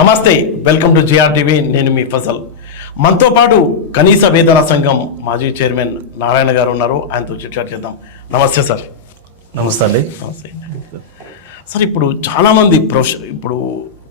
నమస్తే, welcome to GR TV. నేను మీ ఫజల్. మనతో పాటు కనీస వేతన సంఘం మాజీ చైర్మన్ నారాయణ గారు ఉన్నారు. ఆయనతో చిట్చాట్ చేద్దాం. నమస్తే సార్. నమస్తే అండి. నమస్తే సార్. ఇప్పుడు చాలామంది ఇప్పుడు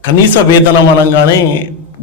కనీస వేతనం అనగానే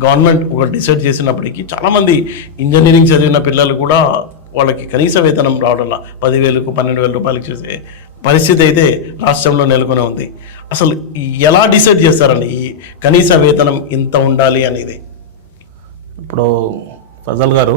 గవర్నమెంట్ ఒక డిసైడ్ చేసినప్పటికీ చాలామంది ఇంజనీరింగ్ చదివిన పిల్లలు కూడా వాళ్ళకి కనీస వేతనం రావడంలో 10,000కు 12,000 రూపాయలకు చేసే పరిస్థితి అయితే రాష్ట్రంలో నెలకొని ఉంది. అసలు ఎలా డిసైడ్ చేస్తారండి ఈ కనీస వేతనం ఇంత ఉండాలి అనేది? ఇప్పుడు ఫజల్ గారు,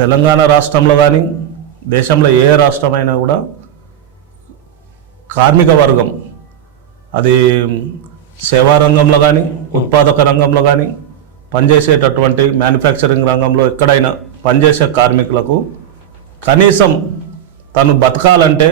తెలంగాణ రాష్ట్రంలో కానీ దేశంలో ఏ రాష్ట్రమైనా కూడా కార్మిక వర్గం అది సేవా రంగంలో కానీ ఉత్పాదక రంగంలో కానీ పనిచేసేటటువంటి మ్యానుఫ్యాక్చరింగ్ రంగంలో ఎక్కడైనా పనిచేసే కార్మికులకు కనీసం తను బతకాలంటే,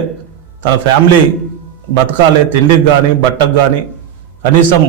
తన ఫ్యామిలీ బతకాలి, తిండికి కానీ బట్టకు కానీ కనీసం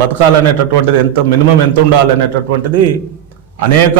బతకాలనేటటువంటిది ఎంత మినిమం ఎంత ఉండాలనేటటువంటిది అనేక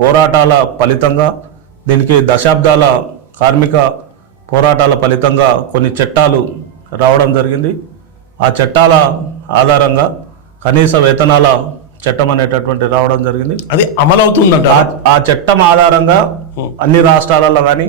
పోరాటాల ఫలితంగా, దీనికి దశాబ్దాల కార్మిక పోరాటాల ఫలితంగా కొన్ని చట్టాలు రావడం జరిగింది. ఆ చట్టాల ఆధారంగా కనీస వేతనాల చట్టం అనేటటువంటి రావడం జరిగింది. అది అమలు అవుతుందంట. ఆ చట్టం ఆధారంగా అన్ని రాష్ట్రాలలో కానీ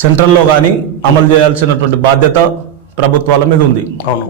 సెంట్రల్లో కానీ అమలు చేయాల్సినటువంటి బాధ్యత ప్రభుత్వాల మీద ఉంది. అవును,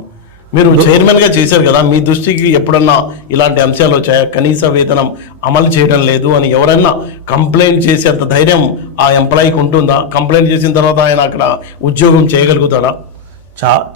మీరు చైర్మన్గా చేశారు కదా, మీ దృష్టికి ఎప్పుడన్నా ఇలాంటి అంశాలు వచ్చాయా? కనీస వేతనం అమలు చేయడం లేదు అని ఎవరైనా కంప్లైంట్ చేసేంత ధైర్యం ఆ ఎంప్లాయీకి ఉంటుందా? కంప్లైంట్ చేసిన తర్వాత ఆయన అక్కడ ఉద్యోగం చేయగలుగుతాడా?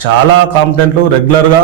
చాలా కంప్లైంట్లు రెగ్యులర్గా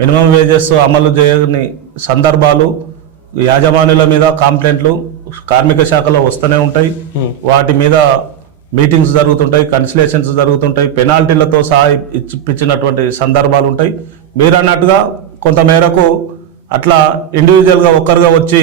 మినిమం వేజెస్ అమలు చేయని సందర్భాలు యాజమాన్యుల మీద కంప్లైంట్లు కార్మిక శాఖలో వస్తూనే ఉంటాయి. వాటి మీద మీటింగ్స్ జరుగుతుంటాయి, కన్సల్టేషన్స్ జరుగుతుంటాయి, పెనాల్టీలతో సహా ఇప్పించినటువంటి సందర్భాలు ఉంటాయి. మీరు అన్నట్టుగా కొంతమేరకు అట్లా ఇండివిజువల్గా ఒక్కరుగా వచ్చి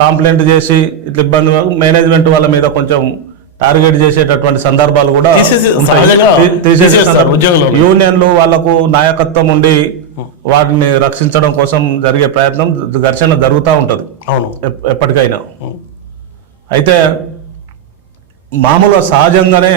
కంప్లైంట్ చేసి ఇట్లా ఇబ్బంది మేనేజ్మెంట్ వాళ్ళ మీద కొంచెం టార్గెట్ చేసేటటువంటి సందర్భాలు కూడా యూనియన్లు వాళ్లకు నాయకత్వం ఉండి వాటిని రక్షించడం కోసం జరిగే ప్రయత్నం, ఘర్షణ జరుగుతూ ఉంటుంది. అవును, ఎప్పటికైనా. అయితే మామూలుగా సహజంగానే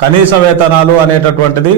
కనీస వేతనాలు అనేటటువంటిది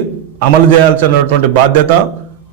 అమలు చేయాల్సినటువంటి బాధ్యత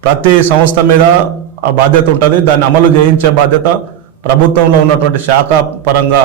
ప్రతి సంస్థ మీద ఆ బాధ్యత ఉంటుంది. దాన్ని అమలు చేయించే బాధ్యత ప్రభుత్వంలో ఉన్నటువంటి శాఖ పరంగా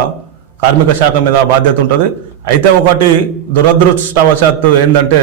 కార్మిక శాఖ మీద బాధ్యత ఉంటుంది. అయితే ఒకటి దురదృష్టవశాత్తు ఏంటంటే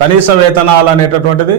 కనీస వేతనాలు అనేటటువంటిది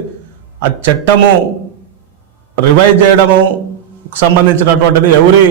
ఆ చట్టము రివైజ్ చేయడము సంబంధించినటువంటిది ఎవ్రీ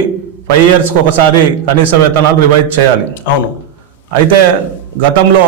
5 yearsకి ఒకసారి కనీస వేతనాలు రివైజ్ చేయాలి. అవును. అయితే గతంలో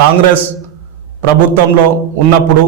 కాంగ్రెస్ ప్రభుత్వంలో ఉన్నప్పుడు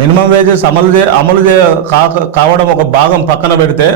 మినిమం వేజెస్ అమలు కావడం ఒక భాగం పక్కన పెడితే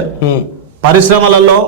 పరిశ్రమలలో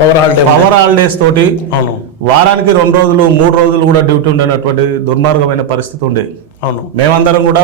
పవర్ హాలిడేస్ తోటి అవును వారానికి 2 రోజులు 3 రోజులు కూడా డ్యూటీ ఉండేటువంటి దుర్మార్గమైన పరిస్థితి ఉండేది. అవును, మేమందరం కూడా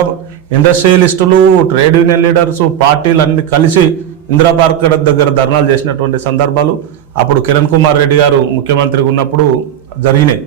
ఇండస్ట్రియలిస్టులు, ట్రేడ్ యూనియన్ లీడర్స్, పార్టీలు అన్ని కలిసి ఇందిరా పార్క్ దగ్గర ధర్నాలు చేసినటువంటి సందర్భాలు అప్పుడు కిరణ్ కుమార్ రెడ్డి గారు ముఖ్యమంత్రిగా ఉన్నప్పుడు జరిగినాయి.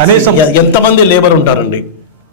కనీసం ఎంతమంది లేబర్ ఉంటారండి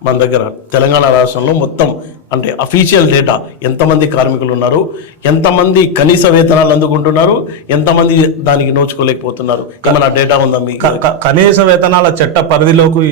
మన దగ్గర తెలంగాణ రాష్ట్రంలో? మొత్తం అంటే అఫీషియల్ డేటా ఎంతమంది కార్మికులు ఉన్నారు, ఎంతమంది కనీస వేతనాలు అందుకుంటున్నారు, ఎంతమంది దానికి నోచుకోలేకపోతున్నారు? ఏమైనా డేటా ఉందా మీకు? కనీస వేతనాల చట్ట పరిధిలోకి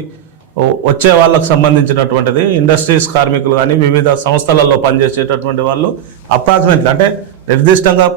వచ్చే వాళ్ళకు సంబంధించినటువంటిది ఇండస్ట్రీస్ కార్మికులు కానీ వివిధ సంస్థలలో పనిచేసేటటువంటి వాళ్ళు అప్రాక్సిమేట్లీ అంటే నిర్దిష్టంగా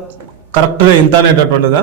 కరెక్ట్గా ఇంత అనేటటువంటిదిగా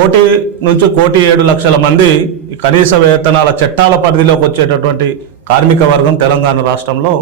1 నుంచి 1.7 మంది కనీస వేతనాల చట్టాల పరిధిలోకి వచ్చేటటువంటి కార్మిక వర్గం తెలంగాణ రాష్ట్రంలో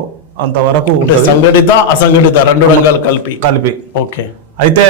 అంతవరకు సంఘటిత అసంఘటిత 2 రంగాలు కలిపి. ఓకే. అయితే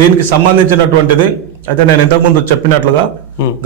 దీనికి సంబంధించినటువంటిది అయితే నేను ఇంతకుముందు చెప్పినట్లుగా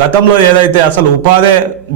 గతంలో ఏదైతే అసలు ఉపాధి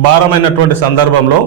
భారమైనటువంటి సందర్భంలో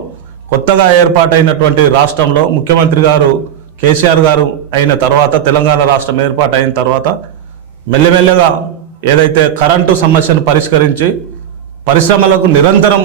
కొత్తగా ఏర్పాటైనటువంటి రాష్ట్రంలో ముఖ్యమంత్రి గారు కేసీఆర్ గారు అయిన తర్వాత, తెలంగాణ రాష్ట్రం ఏర్పాటు అయిన తర్వాత మెల్లమెల్లగా ఏదైతే కరెంటు సమస్యను పరిష్కరించి పరిశ్రమలకు నిరంతరం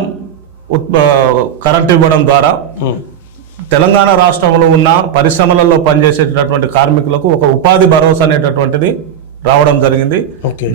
కరెంటు ఇవ్వడం ద్వారా తెలంగాణ రాష్ట్రంలో ఉన్న పరిశ్రమలలో పనిచేసేటటువంటి కార్మికులకు ఒక ఉపాధి భరోసా అనేటటువంటిది రావడం జరిగింది.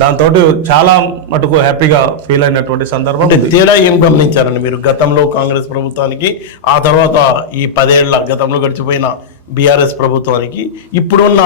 దాంతో చాలా మటుకు హ్యాపీగా ఫీల్ అయినటువంటి సందర్భం. తేడా ఏం గమనించారండి మీరు గతంలో కాంగ్రెస్ ప్రభుత్వానికి, ఆ తర్వాత ఈ 10 ఏళ్ల గతంలో గడిచిపోయిన బీఆర్ఎస్ ప్రభుత్వానికి, ఇప్పుడున్న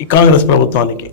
ఈ కాంగ్రెస్ ప్రభుత్వానికి?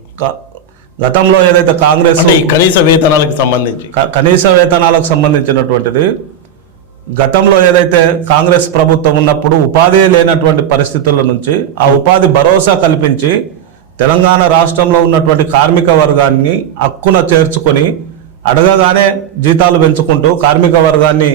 గతంలో ఏదైతే కాంగ్రెస్ కనీస వేతనాలకు సంబంధించినటువంటిది గతంలో ఏదైతే కాంగ్రెస్ ప్రభుత్వం ఉన్నప్పుడు ఉపాధి లేనటువంటి పరిస్థితుల నుంచి ఆ ఉపాధి భరోసా కల్పించి తెలంగాణ రాష్ట్రంలో ఉన్నటువంటి కార్మిక వర్గాన్ని హక్కున చేర్చుకొని అడగగానే జీతాలు పెంచుకుంటూ కార్మిక వర్గాన్ని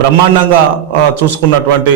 బ్రహ్మాండంగా చూసుకున్నటువంటి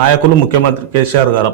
నాయకులు ముఖ్యమంత్రి కేసీఆర్ గారు.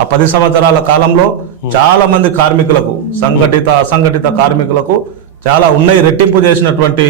ఆ 10 సంవత్సరాల కాలంలో చాలా మంది కార్మికులకు, సంఘటిత అసంఘటిత కార్మికులకు చాలా ఉన్నాయి రెట్టింపు చేసినటువంటి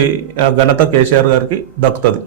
ఘనత కేసీఆర్ గారికి దక్కుతుంది.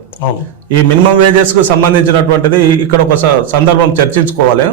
ఈ మినిమం వేజెస్ కు సంబంధించినటువంటిది ఇక్కడ ఒక సందర్భం చర్చించుకోవాలి.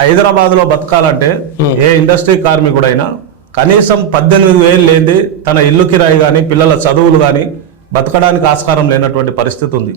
హైదరాబాద్ లో బతకాలంటే ఏ ఇండస్ట్రీ కార్మికుడైనా కనీసం 18,000 లేనిది తన ఇల్లు కిరాయి కానీ పిల్లల చదువులు కానీ బతకడానికి ఆస్కారం లేనటువంటి పరిస్థితి ఉంది.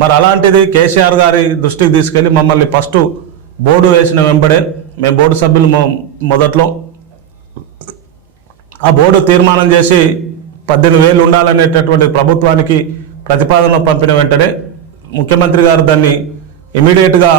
మరి అలాంటిది కేసీఆర్ గారి దృష్టికి తీసుకెళ్లి మమ్మల్ని ఫస్ట్ బోర్డు వేసిన వెంబడే మేము బోర్డు సభ్యులు మొదట్లో ఆ బోర్డు తీర్మానం చేసి 18,000 ఉండాలనేటటువంటి ప్రభుత్వానికి ప్రతిపాదన పంపిన వెంటనే ముఖ్యమంత్రి గారు దాన్ని ఇమీడియట్గా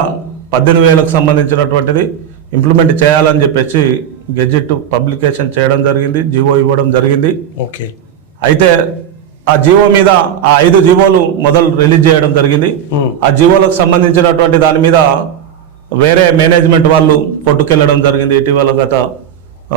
18,000కు సంబంధించినటువంటిది ఇంప్లిమెంట్ చేయాలని చెప్పేసి గెజెట్ పబ్లికేషన్ చేయడం జరిగింది, జీవో ఇవ్వడం జరిగింది. ఓకే. అయితే ఆ జీవో మీద ఆ 5 జీవోలు మొదలు రిలీజ్ చేయడం జరిగింది. ఆ జీవోలకు సంబంధించినటువంటి దాని మీద వేరే మేనేజ్మెంట్ వాళ్ళు కొట్టుకెళ్లడం జరిగింది ఇటీవల గత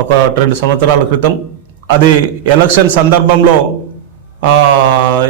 ఒక 2 సంవత్సరాల క్రితం. అది ఎలక్షన్ సందర్భంలో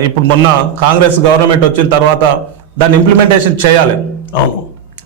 ఇప్పుడు మొన్న కాంగ్రెస్ గవర్నమెంట్ వచ్చిన తర్వాత దాన్ని ఇంప్లిమెంటేషన్ చేయాలి. అవును,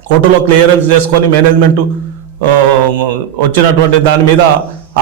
కోర్టులో క్లియరెన్స్ చేసుకొని మేనేజ్మెంట్ వచ్చినటువంటి దాని మీద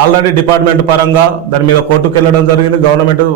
ఆల్రెడీ డిపార్ట్మెంట్ పరంగా దాని మీద కోర్టుకు వెళ్ళడం జరిగింది, గవర్నమెంట్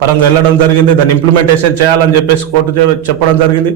పరంగా వెళ్ళడం జరిగింది. దాన్ని ఇంప్లిమెంటేషన్ చేయాలని చెప్పేసి కోర్టు చెప్పడం జరిగింది.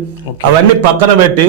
అవన్నీ పక్కన పెట్టి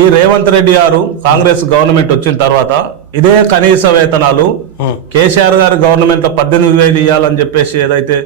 ఈ రేవంత్ రెడ్డి గారు కాంగ్రెస్ గవర్నమెంట్ వచ్చిన తర్వాత ఇదే కనీస వేతనాలు కేసీఆర్ గారి గవర్నమెంట్ లో 18,000 ఇవ్వాలని చెప్పేసి ఏదైతే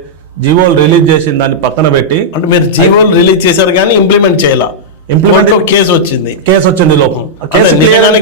జీవోలు రిలీజ్ చేసింది దాన్ని పక్కన పెట్టి, అంటే మీరు జీవోలు రిలీజ్ చేశారు కానీ ఇంప్లిమెంట్ చేయాల, ఇంప్లిమెంట్ కేసు వచ్చింది లోపం.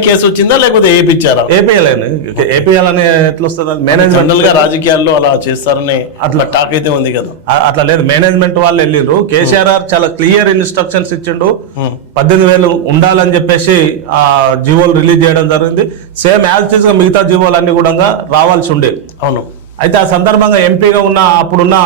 కేసు వచ్చిందా లేకపోతే ఏపీచ్చారా? ఏపీఎల్ ఎట్లా వస్తుంది? మేనేజ్మెంట్ గా రాజకీయాల్లో అలా చేస్తారని అట్లా టాక్ అయితే ఉంది కదా. అట్లా లేదు, మేనేజ్మెంట్ వాళ్ళు వెళ్ళిండ్రు. కేసీఆర్ చాలా క్లియర్ ఇన్స్ట్రక్షన్స్ ఇచ్చిండు, 18,000 ఉండాలని చెప్పేసి ఆ జీవోలు రిలీజ్ చేయడం జరిగింది. సేమ్ యాజ్ గా మిగతా జీవోలు అన్ని కూడా రావాల్సి ఉండే. అవును. అయితే ఆ సందర్భంగా ఎంపీగా ఉన్న అప్పుడున్న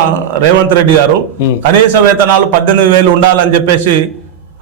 రేవంత్ రెడ్డి గారు కనీస వేతనాలు 18,000 ఉండాలని చెప్పేసి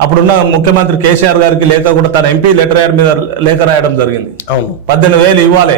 అప్పుడున్న ముఖ్యమంత్రి కేసీఆర్ గారికి లేఖ కూడా తన ఎంపీ లెటర్ మీద లేఖ రాయడం జరిగింది. అవును, 18,000 ఇవ్వాలి,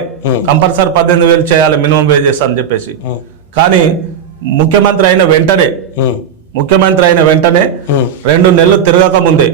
కంపల్సరీ 18,000 చేయాలి మినిమం వేజెస్ అని చెప్పేసి. కానీ ముఖ్యమంత్రి అయిన వెంటనే 2 నెలలు తిరగక ముందే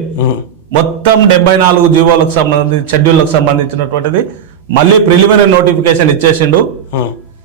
మొత్తం 74 జీవోలకు సంబంధించి షెడ్యూల్లకు సంబంధించినటువంటిది మళ్ళీ ప్రిలిమినరీ నోటిఫికేషన్ ఇచ్చేసిండు.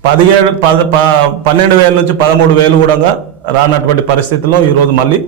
12,000 నుంచి 13,000 కూడా రానటువంటి పరిస్థితిలో ఈ రోజు మళ్ళీ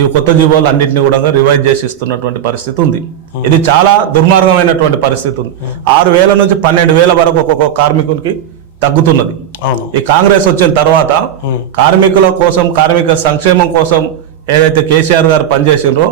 ఈ కొత్త జీవోలు అన్నింటినీ కూడా రివైజ్ చేసి ఇస్తున్నటువంటి పరిస్థితి ఉంది. ఇది చాలా దుర్మార్గమైనటువంటి పరిస్థితి ఉంది. 6,000 నుంచి 12,000 వరకు ఒక్కొక్క కార్మికునికి తగ్గుతున్నది. ఈ కాంగ్రెస్ వచ్చిన తర్వాత కార్మికుల కోసం, కార్మిక సంక్షేమం కోసం ఏదైతే కేసీఆర్ గారు పనిచేసిండ్రో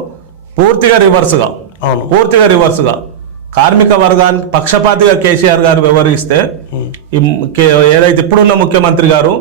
పూర్తిగా రివర్స్ గా కార్మిక వర్గానికి పక్షపాతిగా కేసీఆర్ గారు వ్యవహరిస్తే ఏదైతే ఇప్పుడున్న ముఖ్యమంత్రి గారు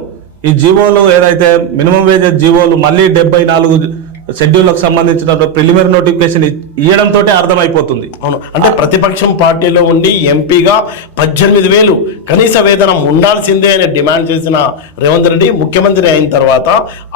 ఈ జీవోలు ఏదైతే మినిమం వేజెస్ జీవోలు మళ్ళీ 74 షెడ్యూల్లకు సంబంధించిన ప్రిలిమినరీ నోటిఫికేషన్ ఇవ్వడంతో అర్థమైపోతుంది. అవును, అంటే ప్రతిపక్షం పార్టీలో ఉండి ఎంపీగా 18,000 కనీస వేతనం ఉండాల్సిందే అని డిమాండ్ చేసిన రేవంత్ రెడ్డి ముఖ్యమంత్రి అయిన తర్వాత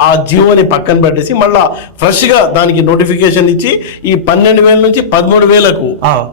ఆ జీవోని పక్కన పెట్టేసి మళ్ళా ఫ్రెష్ గా దానికి నోటిఫికేషన్ ఇచ్చి ఈ 12,000 నుంచి 13,000కు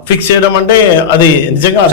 ఫిక్స్ చేయడం అంటే అది నిజంగా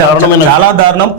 చాలా దారుణం.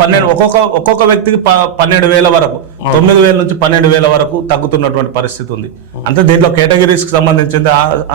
ఒక్కొక్క వ్యక్తికి 12,000 వరకు, 9,000 నుంచి 12,000 వరకు తగ్గుతున్నటువంటి పరిస్థితి ఉంది. అంటే దీంట్లో కేటగిరీస్ కి సంబంధించి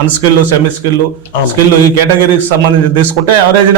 అన్స్కిల్, సెమీ స్కిల్, స్కిల్ ఈ కేటగిరీకి సంబంధించి తీసుకుంటే ఎవరేజ్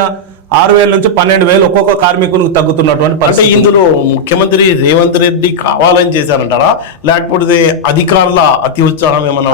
6,000 నుంచి 12,000 ఒక్కొక్క కార్మికునికి తగ్గుతున్నటువంటి పరిస్థితి. ఇందులో ముఖ్యమంత్రి రేవంత్ రెడ్డి కావాలని చేశారంటారా లేకపోతే అధికారుల అతి ఉత్సాహం ఏమన్నా?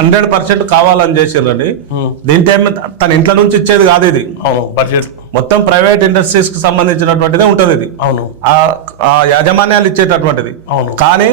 100% కావాలని చేసారండి. దీంట్లో తన ఇంట్లో నుంచి ఇచ్చేది కాదు ఇది. అవును, బడ్జెట్ మొత్తం ప్రైవేట్ ఇండస్ట్రీస్ కి సంబంధించినటువంటిదే ఉంటది ఇది. అవును, ఆ యాజమాన్యాలు ఇచ్చేటటువంటిది. అవును, కానీ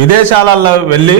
విదేశాలలో వెళ్ళి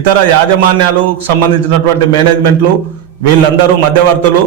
ఇతర యాజమాన్యాలు సంబంధించినటువంటి మేనేజ్మెంట్లు వీళ్ళందరూ మధ్యవర్తులు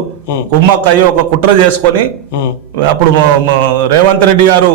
కుమ్మక్కయ్యి ఒక కుట్ర చేసుకొని అప్పుడు రేవంత్ రెడ్డి గారు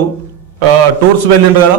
టూర్స్ వెళ్ళిండు కదా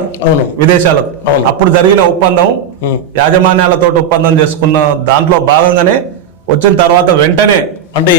విదేశాలకు. అప్పుడు జరిగిన ఒప్పందం యాజమాన్యాలతో ఒప్పందం చేసుకున్న దాంట్లో భాగంగానే వచ్చిన తర్వాత వెంటనే అంటే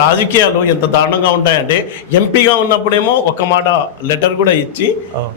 రాజకీయాలు ఎంత దారుణంగా ఉంటాయంటే ఎంపీగా ఉన్నప్పుడేమో ఒక మాట లెటర్ కూడా ఇచ్చి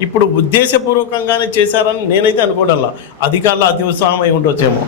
ఇప్పుడు ఉద్దేశపూర్వకంగానే చేశారని నేనైతే అనుకోవడంలా అధికారులు అతి ఉత్సాహం అయి ఉండొచ్చేమో.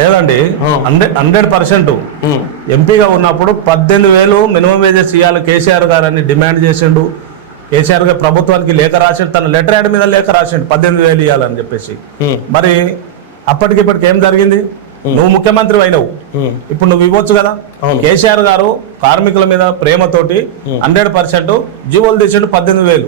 లేదండి, 100% ఎంపీగా ఉన్నప్పుడు 18,000 మినిమం వేజెస్ ఇవ్వాలి కేసీఆర్ గారు అని డిమాండ్ చేసిండు. కేసీఆర్ గారు ప్రభుత్వానికి లేఖ రాసిండు, తన లెటర్ యాడ్ మీద లేఖ రాసిండు 18,000 ఇవ్వాలని చెప్పేసి. మరి అప్పటికిప్పటికి ఏం జరిగింది? నువ్వు ముఖ్యమంత్రి అయినవు, ఇప్పుడు నువ్వు ఇవ్వచ్చు కదా. కేసీఆర్ గారు కార్మికుల మీద ప్రేమతోటి 100% జీవోలు తీసిండు 18,000.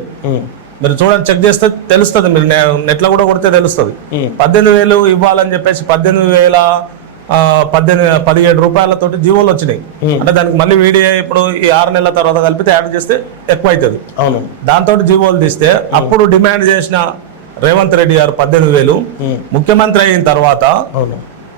మీరు చూడండి, చెక్ చేస్తే తెలుస్తుంది, మీరు నెట్లో కూడా కొడితే తెలుస్తుంది. 18,000 ఇవ్వాలని చెప్పేసి 17 రూపాయలతోటి జీవోలు వచ్చినాయి. అంటే దానికి మళ్ళీ వీడియో ఇప్పుడు ఈ 6 నెలల తర్వాత కలిపితే యాడ్ చేస్తే ఎక్కువ అవుతుంది. అవును, దాంతో జీవోలు తీస్తే అప్పుడు డిమాండ్ చేసిన రేవంత్ రెడ్డి గారు 18,000 ముఖ్యమంత్రి అయిన తర్వాత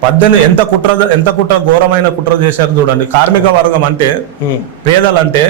18 ఎంత కుట్ర ఘోరమైన కుట్ర చేశారు చూడండి. కార్మిక వర్గం అంటే పేదలంటే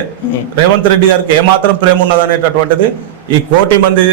రేవంత్ రెడ్డి గారికి ఏమాత్రం ప్రేమ ఉన్నదనేటటువంటిది ఈ 1 కోటి మంది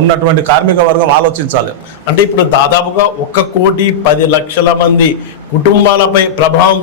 ఉన్నటువంటి కార్మిక వర్గం ఆలోచించాలి. అంటే ఇప్పుడు దాదాపుగా 1,10,00,000 మంది కుటుంబాలపై ప్రభావం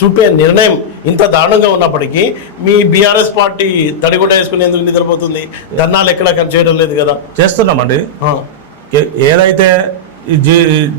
చూపే నిర్ణయం ఇంత దారుణంగా ఉన్నప్పటికీ మీ బీఆర్ఎస్ పార్టీ తడిగుడ్డ వేసుకుని ఎందుకు నిద్రపోతుంది? ధర్నాలు ఎక్కడ చేయడం లేదు కదా? చేస్తున్నామండి. ఏదైతే ఈ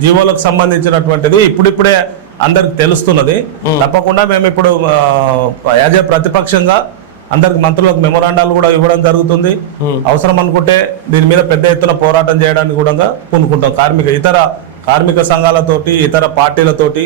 జీవోలకు సంబంధించినటువంటిది ఇప్పుడిప్పుడే అందరికి తెలుస్తున్నది. తప్పకుండా మేము ఇప్పుడు యాజ్ ఏ ప్రతిపక్షంగా అందరికి మంత్రులకు మెమోరాండాలు కూడా ఇవ్వడం జరుగుతుంది. అవసరం అనుకుంటే దీని మీద పెద్ద ఎత్తున పోరాటం చేయడానికి కూడా పూనుకుంటాం. ఇతర కార్మిక సంఘాలతోటి ఇతర పార్టీలతోటి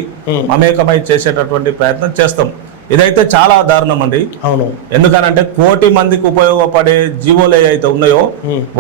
మమేకమై చేసేటటువంటి ప్రయత్నం చేస్తాం. ఇదైతే చాలా దారుణం అండి. అవును, ఎందుకనంటే 1 కోటి మందికి ఉపయోగపడే జీవోలు ఏవైతే ఉన్నాయో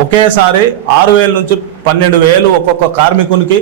ఒకేసారి 6,000 నుంచి 12,000 ఒక్కొక్క కార్మికునికి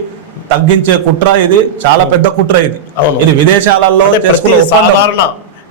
తగ్గించే కుట్ర ఇది. చాలా పెద్ద కుట్ర ఇది. ఇది విదేశాలలో చేసుకునే సాధారణ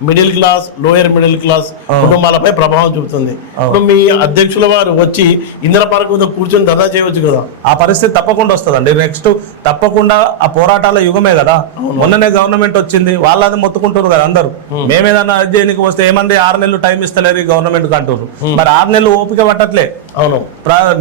middle class, lower middle class కుటుంబాలపై ప్రభావం చూపుతుంది. ఇప్పుడు మీ అధ్యక్షుల వారు వచ్చి ఇందిరా పార్క్ మీద కూర్చొని ధర్నా చేయవచ్చు కదా? ఆ పరిస్థితి తప్పకుండా వస్తుందండి. నెక్స్ట్ తప్పకుండా ఆ పోరాటాల యుగమే కదా. మొన్ననే గవర్నమెంట్ వచ్చింది, వాళ్ళది మొత్తుకుంటారు కదా అందరూ. మేమేదన్నా అధ్యయనికి వస్తే ఏమంది 6 నెలలు టైం ఇస్తలేరు ఈ గవర్నమెంట్ అంటున్నారు. మరి 6 నెలలు ఓపిక పట్టట్లే. అవును,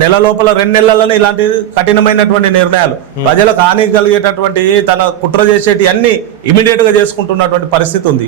నెల లోపల 2 నెలల్లోనే ఇలాంటి కఠినమైనటువంటి నిర్ణయాలు ప్రజలకు హాని కలిగేటటువంటి తన కుట్ర చేసేటి అన్ని ఇమీడియట్ గా చేసుకుంటున్నటువంటి పరిస్థితి ఉంది.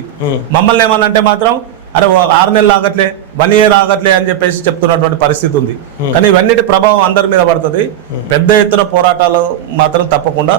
మమ్మల్ని ఏమన్నంటే మాత్రం అరే 6 నెలలు ఆగట్లే, 1 year ఆగట్లే అని చెప్పేసి చెప్తున్నటువంటి పరిస్థితి ఉంది. కానీ ఇవన్నిటి ప్రభావం అందరి మీద పడుతుంది. పెద్ద ఎత్తున పోరాటాలు మాత్రం తప్పకుండా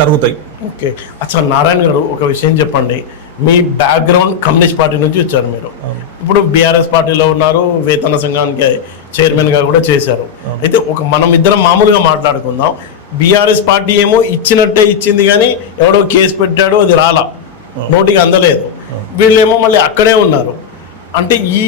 జరుగుతాయి. ఓకే, అచ్చా నారాయణ గారు, ఒక విషయం చెప్పండి. మీ బ్యాక్గ్రౌండ్ కమ్యూనిస్ట్ పార్టీ నుంచి వచ్చారు మీరు. ఇప్పుడు బీఆర్ఎస్ పార్టీలో ఉన్నారు, వేతన సంఘానికి చైర్మన్ గా కూడా చేశారు. అయితే మనం ఇద్దరం మామూలుగా మాట్లాడుకుందాం. బీఆర్ఎస్ పార్టీ ఏమో ఇచ్చినట్టే ఇచ్చింది, కానీ ఎవడో కేసు పెట్టాడు, అది రాలా, నోటికి అందలేదు. వీళ్ళేమో మళ్ళీ అక్కడే ఉన్నారు. అంటే ఈ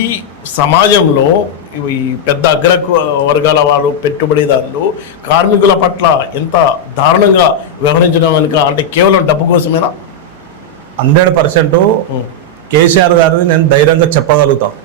సమాజంలో ఈ పెద్ద అగ్ర వర్గాల వాళ్ళు, పెట్టుబడిదారులు కార్మికుల పట్ల ఎంత దారుణంగా వ్యవహరించడం వెనుక అంటే కేవలం డబ్బు కోసమేనా? 100% కేసీఆర్ గారిని నేను ధైర్యంగా చెప్పగలుగుతాను.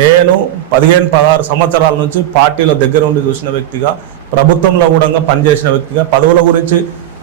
నేను 15-16 సంవత్సరాల నుంచి పార్టీలో దగ్గర ఉండి చూసిన వ్యక్తిగా, ప్రభుత్వంలో కూడా పనిచేసిన వ్యక్తిగా, పదవుల గురించి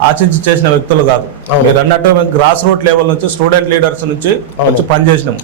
ఆశించి చేసిన వ్యక్తులు కాదు. మీరు అన్నట్టు గ్రాస్ రూట్ లెవెల్ నుంచి స్టూడెంట్ లీడర్స్ నుంచి వచ్చి పనిచేసినాం.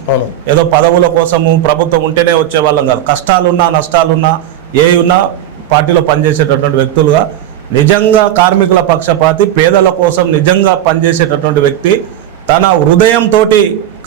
ఏదో పదవుల కోసము ప్రభుత్వం ఉంటేనే వచ్చే వాళ్ళం కాదు. కష్టాలున్నా నష్టాలున్నా ఏ ఉన్నా పార్టీలో పనిచేసేటటువంటి వ్యక్తులుగా, నిజంగా కార్మికుల పక్షపాతి, పేదల కోసం నిజంగా పనిచేసేటటువంటి వ్యక్తి, తన హృదయంతో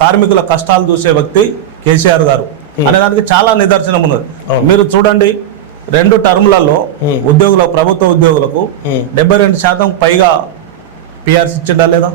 కార్మికుల కష్టాలు చూసే వ్యక్తి కేసీఆర్ గారు అనేదానికి చాలా నిదర్శనం ఉన్నది. మీరు చూడండి, 2 టర్ములలో ఉద్యోగుల ప్రభుత్వ ఉద్యోగులకు 72% పైగా పిఆర్సీ ఇచ్చిండా లేదా?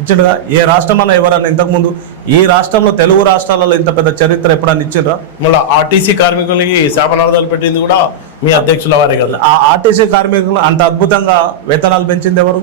ఇచ్చిండగా. ఏ రాష్ట్రం అన్నా ఎవరన్నా ఇంతకుముందు ఈ రాష్ట్రంలో, తెలుగు రాష్ట్రాలలో ఇంత పెద్ద చరిత్ర ఎప్పుడన్నా ఇచ్చిండ్రా? మళ్ళీ ఆర్టీసీ కార్మికులకి శాపనార్థాలు పెట్టింది కూడా మీ అధ్యక్షుల వారే కదా. ఆ ఆర్టీసీ కార్మికులు అంత అద్భుతంగా వేతనాలు పెంచింది ఎవరు?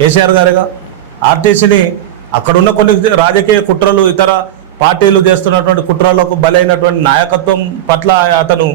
కేసీఆర్ గారేగా. ఆర్టీసీని అక్కడున్న కొన్ని రాజకీయ కుట్రలు, ఇతర పార్టీలు చేస్తున్నటువంటి కుట్రలకు బలైనటువంటి నాయకత్వం పట్ల అతను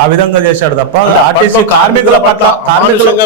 ఆ విధంగా చేశాడు తప్ప ఆర్టీసీ కార్మికుల పట్ల అమానుషంగా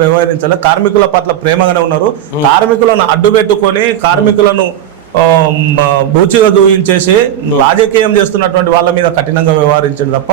వ్యవహరించాలి. కార్మికుల పట్ల ప్రేమగానే ఉన్నారు. కార్మికులను అడ్డు పెట్టుకొని కార్మికులను బూచిగా దూయించేసి రాజకీయం చేస్తున్నటువంటి వాళ్ళ మీద కఠినంగా వ్యవహరించాడు తప్ప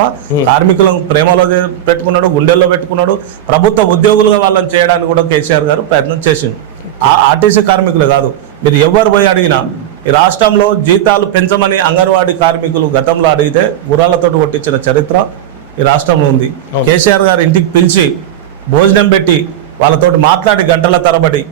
కార్మికులను ప్రేమలో పెట్టుకున్నాడు, గుండెల్లో పెట్టుకున్నాడు. ప్రభుత్వ ఉద్యోగులుగా వాళ్ళని చేయడానికి కూడా కేసీఆర్ గారు ప్రయత్నం చేసిండు. ఆర్టీసీ కార్మికులే కాదు, మీరు ఎవరు పోయి అడిగినా ఈ రాష్ట్రంలో జీతాలు పెంచమని అంగన్వాడీ కార్మికులు గతంలో అడిగితే గుర్రాలతో కొట్టించిన చరిత్ర ఈ రాష్ట్రంలో ఉంది. కేసీఆర్ గారు ఇంటికి పిలిచి భోజనం పెట్టి వాళ్ళతోటి మాట్లాడి గంటల తరబడి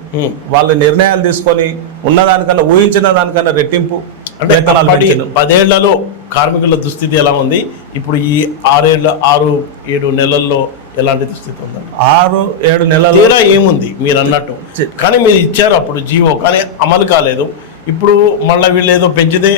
వాళ్ళ నిర్ణయాలు తీసుకొని ఉన్నదానికన్నా ఊహించిన దానికన్నా రెట్టింపు అంటే వేతనాలు అప్పటి పెంచడం. 10 ఏళ్లలో కార్మికుల దుస్థితి ఎలా ఉంది, ఇప్పుడు ఈ 6-7 నెలల్లో ఎలాంటి దుస్థితి ఉందండి? 6-7 నెలలు తేడా ఏముంది మీరు అన్నట్టు? కానీ మీరు ఇచ్చారు అప్పుడు జీవో, కానీ అమలు కాలేదు. ఇప్పుడు మళ్ళీ వీళ్ళు ఏదో పెంచితే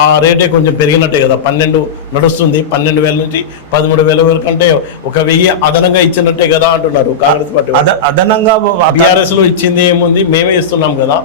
ఆ రేటే కొంచెం పెరిగినట్టే కదా. 12 నడుస్తుంది, 12,000 నుంచి 13,000 వరకు, అంటే 1,000 అదనంగా ఇచ్చినట్టే కదా అంటున్నారు కాంగ్రెస్ పార్టీ. అదనంగా బీఆర్ఎస్ లో ఇచ్చింది ఏముంది, మేమే ఇస్తున్నాం కదా.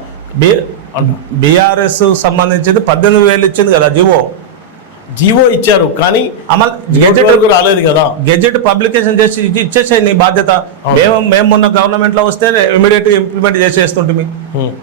బీఆర్ఎస్ సంబంధించింది 18,000 ఇచ్చింది కదా జీవో ఇచ్చారు, కానీ అమలు గెజెట్ వరకు రాలేదు కదా. గెజెట్ పబ్లికేషన్ చేసి ఇచ్చేసాయి, నీ బాధ్యత. మేము మొన్న గవర్నమెంట్ లో వస్తే ఇమీడియట్ గా ఇంప్లిమెంట్ చేసేస్తుంటే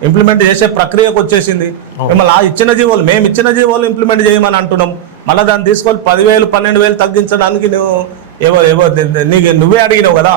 ఇంప్లిమెంట్ చేసే ప్రక్రియకు వచ్చేసింది. మిమ్మల్ని మేము ఇచ్చిన జీవోలు ఇంప్లిమెంట్ చేయమని అంటున్నాం. మళ్ళీ దాన్ని తీసుకొని 10,000 12,000 తగ్గించడానికి నువ్వే అడిగినావు కదా.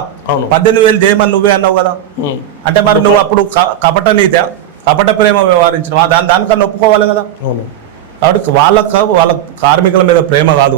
18,000 చేయమని నువ్వే అన్నావు కదా. అంటే మరి నువ్వు అప్పుడు కపట నీతి, కపట ప్రేమ వ్యవహరించినవా? దానికన్నా ఒప్పుకోవాలి కదా. కాబట్టి వాళ్ళ కార్మికుల మీద ప్రేమ కాదు,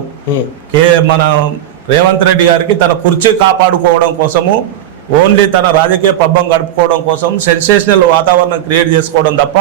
మన రేవంత్ రెడ్డి గారికి తన కుర్చీ కాపాడుకోవడం కోసము, ఓన్లీ తన రాజకీయ పబ్బం గడుపుకోవడం కోసం సెన్సేషనల్ వాతావరణం క్రియేట్ చేసుకోవడం తప్ప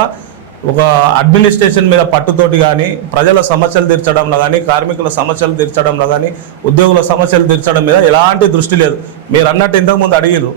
ఒక అడ్మినిస్ట్రేషన్ మీద పట్టుతోటి కానీ, ప్రజల సమస్యలు తీర్చడంలో కానీ, కార్మికుల సమస్యలు తీర్చడంలో కానీ, ఉద్యోగుల సమస్యలు తీర్చడం మీద ఎలాంటి దృష్టి లేదు. మీరు అన్నట్టు ఇంతకుముందు అడిగారు,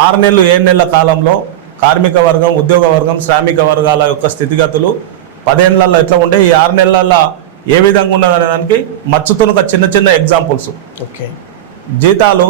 6 నెలలు 7 నెలల కాలంలో కార్మిక వర్గం, ఉద్యోగ వర్గం, శ్రామిక వర్గాల యొక్క స్థితిగతులు 10 ఏళ్లలో ఎట్లా ఉండే, ఈ 6 నెలల్లో ఏ విధంగా ఉన్నదనే దానికి మచ్చుతున్న ఒక చిన్న ఎగ్జాంపుల్స్. ఓకే, జీతాలు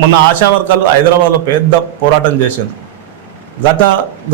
మొన్న ఆశా వర్గాలు హైదరాబాద్లో పెద్ద పోరాటం చేసింది. గత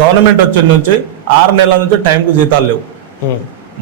గవర్నమెంట్ వచ్చిన నుంచి 6 నెలల నుంచి టైంకు జీతాలు లేవు.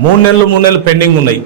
3 నెలలు పెండింగ్ ఉన్నాయి.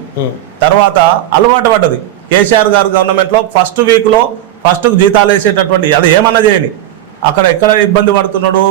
తర్వాత అలవాటు పడ్డది కేసీఆర్ గారు గవర్నమెంట్లో ఫస్ట్ వీక్లో ఫస్ట్కు జీతాలు వేసేటటువంటి, అది ఏమన్నా చేయని అక్కడ ఎక్కడ ఇబ్బంది పడుతున్నాడు,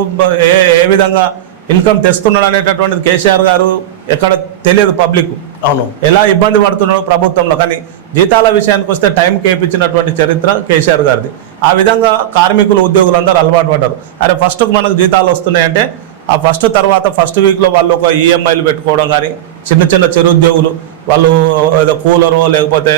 ఏ విధంగా ఇన్కమ్ తెస్తున్నాడు అనేటటువంటిది కేసీఆర్ గారు ఎక్కడ తెలియదు పబ్లిక్. అవును, ఎలా ఇబ్బంది పడుతున్నాడు ప్రభుత్వంలో. కానీ జీతాల విషయానికి వస్తే టైంకి వేయించినటువంటి చరిత్ర కేసీఆర్ గారిది. ఆ విధంగా కార్మికులు, ఉద్యోగులు అందరూ అలవాటు పడ్డారు. అరే ఫస్ట్కు మనకు జీతాలు వస్తున్నాయంటే ఆ ఫస్ట్ వీక్లో వాళ్ళు ఒక ఈఎంఐలు పెట్టుకోవడం కానీ, చిన్న చిరుద్యోగులు వాళ్ళు ఏదో కూలరో లేకపోతే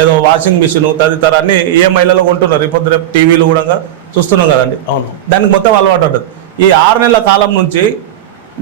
ఏదో వాషింగ్ మిషన్ తదితర అన్ని ఈఎంఐలలో కొంటున్నారు. ఇప్పుడు రేపు టీవీలు కూడా చూస్తున్నాం కదండి. అవును, దానికి మొత్తం అలవాటు పడ్డది. ఈ 6 నెలల కాలం నుంచి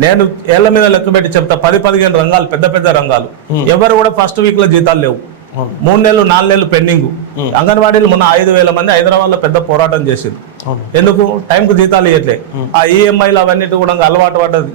నేను ఏళ్ల మీద లెక్క పెట్టి చెప్తా, 10-15 రంగాలు, పెద్ద రంగాలు, ఎవరు కూడా ఫస్ట్ వీక్ లో జీతాలు లేవు. 3 నెలలు 4 నెలలు పెండింగ్. అంగన్వాడీలు మొన్న 5,000 మంది హైదరాబాద్ లో పెద్ద పోరాటం చేసింది. ఎందుకు? టైంకు జీతాలు ఇవ్వట్లే. ఆ ఈఎంఐలు అవన్నిటి కూడా అలవాటు పడ్డది,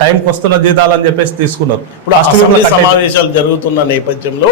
టైంకి వస్తున్న జీతాలు అని చెప్పేసి తీసుకున్నారు. ఇప్పుడు అసెంబ్లీ సమావేశాలు జరుగుతున్న నేపథ్యంలో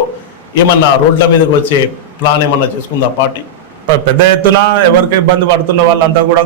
ఏమన్నా రోడ్ల మీదకి వచ్చే ప్లాన్ ఏమన్నా చేసుకుందా పార్టీ? పెద్ద ఎత్తున ఎవరికి ఇబ్బంది పడుతున్న వాళ్ళంతా కూడా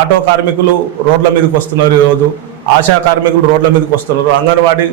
ఆటో కార్మికులు రోడ్ల మీదకి వస్తున్నారు, ఈరోజు ఆశా కార్మికులు రోడ్ల మీదకి వస్తున్నారు, అంగన్వాడీ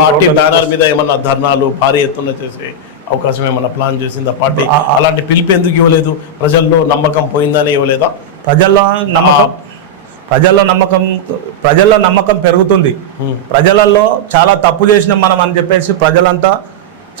పార్టీ బ్యానర్ మీద ఏమన్నా ధర్నాలు భారీ ఎత్తున చేసే అవకాశం ఏమన్నా ప్లాన్ చేసిందా పార్టీ? అలాంటి పిలుపు ఎందుకు ఇవ్వలేదు? ప్రజల్లో నమ్మకం పోయిందని ఇవ్వలేదా? ప్రజల్లో నమ్మకం పెరుగుతుంది. ప్రజలలో చాలా తప్పు చేసినాం మనం అని చెప్పేసి ప్రజలంతా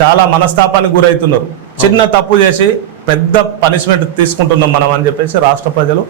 చాలా మనస్తాపానికి గురవుతున్నారు. చిన్న తప్పు చేసి పెద్ద పనిష్మెంట్ తీసుకుంటున్నాం మనం అని చెప్పేసి రాష్ట్ర ప్రజలు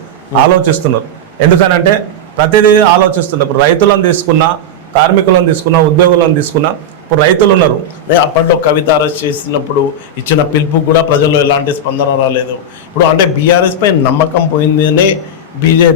ఆలోచిస్తున్నారు. ఎందుకనంటే ప్రతిదీ ఆలోచిస్తున్నారు. ఇప్పుడు రైతులను తీసుకున్నా, కార్మికులను తీసుకున్నా, ఉద్యోగులను తీసుకున్నా, ఇప్పుడు రైతులు ఉన్నారు. అప్పట్లో కవిత అరెస్ట్ చేసినప్పుడు ఇచ్చిన పిలుపు కూడా ప్రజల్లో ఎలాంటి స్పందన రాలేదు. ఇప్పుడు అంటే బీఆర్ఎస్ పై నమ్మకం పోయింది అనే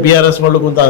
బీఆర్ఎస్ వాళ్ళు కొంత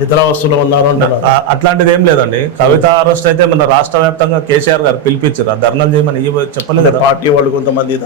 నిద్రావస్థలో ఉన్నారు అంటారు. అట్లాంటిది ఏం లేదండి. కవిత అరెస్ట్ అయితే మన రాష్ట్ర వ్యాప్తంగా కేసీఆర్ గారు పిలిపించారు, ఆ ధర్నాలు చేయమని చెప్పలేదు. పార్టీ వాళ్ళు కొంతమంది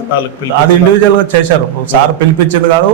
అది ఇండివిజువల్ గా చేశారు. సార్ పిలిపించింది కాదు,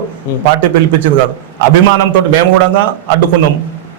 పార్టీ పిలిపించింది కాదు. అభిమానంతో మేము కూడా అడ్డుకున్నాం,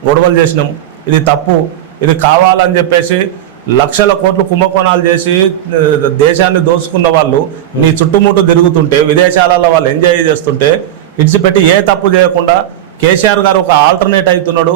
గొడవలు చేసినాం. ఇది తప్పు, ఇది కావాలని చెప్పేసి లక్షల కోట్లు కుంభకోణాలు చేసి దేశాన్ని దోచుకున్న వాళ్ళు నీ చుట్టుముట్టు తిరుగుతుంటే, విదేశాలలో వాళ్ళు ఎంజాయ్ చేస్తుంటే ఇడిచిపెట్టి ఏ తప్పు చేయకుండా కేసీఆర్ గారు ఒక ఆల్టర్నేట్ అవుతున్నాడు.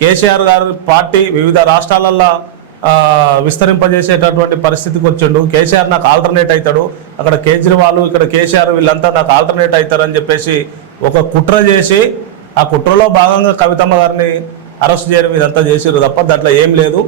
కేసీఆర్ గారు పార్టీ వివిధ రాష్ట్రాలల్లో విస్తరింపజేసేటటువంటి పరిస్థితికి వచ్చిండు. కేసీఆర్ నాకు ఆల్టర్నేట్ అవుతాడు, అక్కడ కేజ్రీవాల్, ఇక్కడ కేసీఆర్, వీళ్ళంతా నాకు ఆల్టర్నేట్ అవుతారని చెప్పేసి ఒక కుట్ర చేసి, ఆ కుట్రలో భాగంగా కవితమ్మ గారిని అరెస్ట్ చేయడం ఇదంతా చేసిరు తప్ప దాంట్లో ఏం లేదు.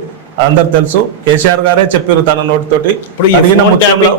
అందరు తెలుసు, కేసీఆర్ గారే చెప్పారు తన నోటితోటి. ఇప్పుడు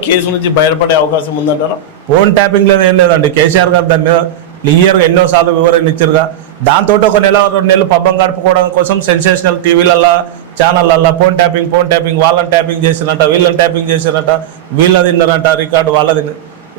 కేసు నుంచి బయటపడే అవకాశం ఉందంటారా? ఫోన్ ట్యాపింగ్ లేదు, ఏం లేదండి. కేసీఆర్ గారు దాని మీద క్లియర్గా ఎన్నోసార్లు వివరణ ఇచ్చారుగా. దాంతో ఒక నెల 2 నెలలు పబ్బం గడుపుకోవడం కోసం సెన్సేషనల్ టీవీలల్లో, ఛానళ్ళల్లో ఫోన్ ట్యాపింగ్, వాళ్ళని ట్యాపింగ్ చేసినట్ట, వీళ్ళని ట్యాపింగ్ చేసినట్ట, వీళ్ళ తిన్నారంట రికార్డు, వాళ్ళ తిన్న,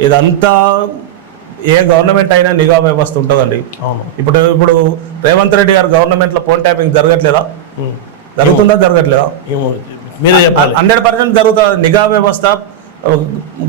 ఇదంతా ఏ గవర్నమెంట్ అయినా నిఘా వ్యవస్థ ఉంటుందండి. అవును. ఇప్పుడు రేవంత్ రెడ్డి గారు గవర్నమెంట్ లో ఫోన్ ట్యాపింగ్ జరగట్లేదా? జరుగుతుందా జరగట్లేదా? ఏమో మీరే చెప్పాలి. 100% జరుగుతుంది. నిఘా వ్యవస్థ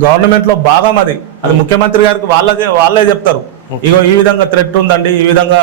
గవర్నమెంట్ లో భాగం అది ముఖ్యమంత్రి గారికి వాళ్ళే చెప్తారు. ఇగో ఈ విధంగా థ్రెట్ ఉందండి, ఈ విధంగా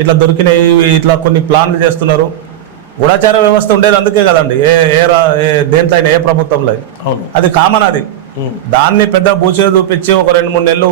ఇట్లా దొరికినాయి, ఇట్లా కొన్ని ప్లాన్లు చేస్తున్నారు. గూఢచార వ్యవస్థ ఉండేది అందుకే కదండి, దేంట్లో అయినా ఏ ప్రభుత్వంలో అయినా అది కామన్. అది దాన్ని పెద్ద బూచే చూపించి ఒక 2-3 నెలలు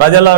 ప్రజల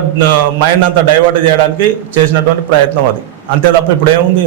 మైండ్ అంతా డైవర్ట్ చేయడానికి చేసినటువంటి ప్రయత్నం అది, అంతే తప్ప ఇప్పుడు ఏముంది,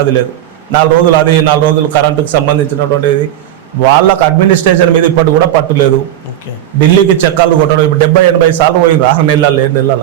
అది లేదు. 4 రోజులు అది, 4 రోజులు కరెంటుకు సంబంధించినటువంటిది. వాళ్ళకు అడ్మినిస్ట్రేషన్ మీద ఇప్పటి కూడా పట్టు లేదు. ఢిల్లీకి చెక్కాలు కొట్టడం ఇప్పుడు 70-80 సార్లు పోయింది 6 నెలల 7 నెలల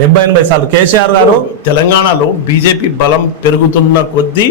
70-80 సార్లు. కేసీఆర్ గారు తెలంగాణలో బీజేపీ బలం పెరుగుతున్న కొద్దీ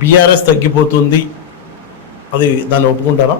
బీఆర్ఎస్ తగ్గిపోతుంది, అది దాన్ని ఒప్పుకుంటారా?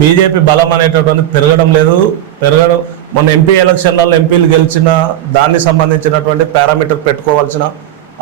బీజేపీ బలం అనేటటువంటి పెరగడం లేదు. మొన్న ఎంపీ ఎలక్షన్లలో ఎంపీలు గెలిచిన దాన్ని సంబంధించినటువంటి పారామీటర్ పెట్టుకోవాల్సిన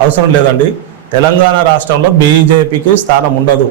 అవసరం లేదండి. తెలంగాణ రాష్ట్రంలో బీజేపీకి స్థానం ఉండదు.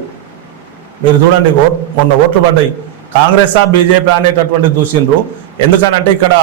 మీరు చూడండి, మొన్న ఓట్లు పడ్డాయి, కాంగ్రెసా బీజేపీ అనేటటువంటి చూసిండ్రు. ఎందుకనంటే ఇక్కడ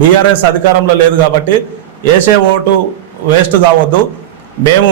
బీఆర్ఎస్ అధికారంలో లేదు కాబట్టి వేసే ఓటు వేస్ట్ కావద్దు, మేము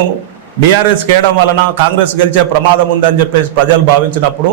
బీఆర్ఎస్ కేయడం వలన కాంగ్రెస్ గెలిచే ప్రమాదం ఉందని చెప్పేసి ప్రజలు భావించినప్పుడు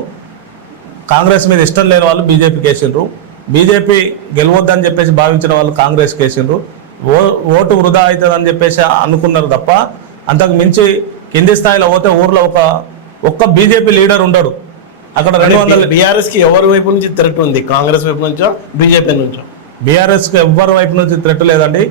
కాంగ్రెస్ మీద ఇష్టం లేని వాళ్ళు బీజేపీకి వేసిండ్రు. బీజేపీ గెలవద్దని చెప్పేసి భావించిన వాళ్ళు కాంగ్రెస్కి వేసిండ్రు. ఓటు వృధా అవుతుందని చెప్పేసి అనుకున్నారు తప్ప అంతకు మించి కింది స్థాయిలో పోతే ఊర్లో ఒక్క బీజేపీ లీడర్ ఉండడు. అక్కడ 200 బీఆర్ఎస్కి ఎవరి వైపు నుంచి థ్రెట్ ఉంది? కాంగ్రెస్ వైపు నుంచో బీజేపీ నుంచో? బీఆర్ఎస్కి ఎవరి వైపు నుంచి థ్రెట్ లేదండి.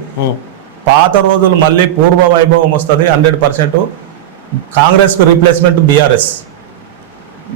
పాత రోజులు మళ్ళీ పూర్వ వైభవం వస్తుంది 100%. కాంగ్రెస్కి రీప్లేస్మెంట్ బీఆర్ఎస్.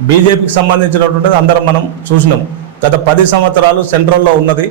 బీజేపీకి సంబంధించినటువంటిది అందరం మనం చూసినాం. గత 10 సంవత్సరాలు సెంట్రల్లో ఉన్నది.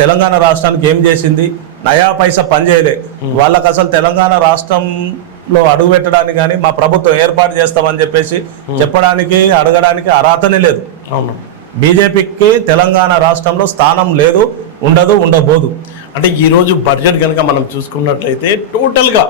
తెలంగాణ రాష్ట్రానికి ఏం చేసింది? నయా పైసా పనిచేయలే. వాళ్ళకి అసలు తెలంగాణ రాష్ట్రంలో అడుగు పెట్టడానికి కానీ మా ప్రభుత్వం ఏర్పాటు చేస్తామని చెప్పేసి చెప్పడానికి అడగడానికి అర్హతనే లేదు. అవును. బీజేపీకి తెలంగాణ రాష్ట్రంలో స్థానం లేదు, ఉండదు, ఉండబోదు. అంటే ఈరోజు బడ్జెట్ కనుక మనం చూసుకున్నట్లయితే టోటల్గా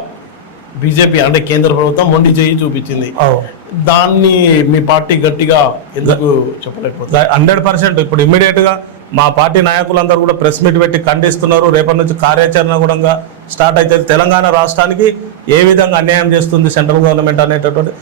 బీజేపీ అంటే కేంద్ర ప్రభుత్వం మొండి చేయి చూపించింది. దాన్ని మీ పార్టీ గట్టిగా ఎందుకు చెప్పలేకపోతుంది? 100% ఇప్పుడు ఇమ్మీడియట్గా మా పార్టీ నాయకులందరూ కూడా ప్రెస్ మీట్ పెట్టి ఖండిస్తున్నారు. రేపటి నుంచి కార్యాచరణ కూడా స్టార్ట్ అవుతుంది. తెలంగాణ రాష్ట్రానికి ఏ విధంగా అన్యాయం చేస్తుంది సెంట్రల్ గవర్నమెంట్ అనేటటువంటి,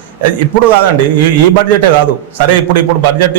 ఇప్పుడు కాదండి, ఈ బడ్జెటే కాదు. సరే ఇప్పుడు బడ్జెట్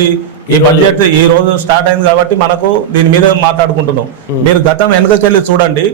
ఈ బడ్జెట్ ఈ రోజు స్టార్ట్ అయింది కాబట్టి మనకు దీని మీద మాట్లాడుకుంటున్నాం. మీరు గతం వెనుకకెళ్ళి చూడండి,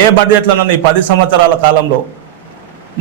ఏ బడ్జెట్లనన్నా ఈ 10 సంవత్సరాల కాలంలో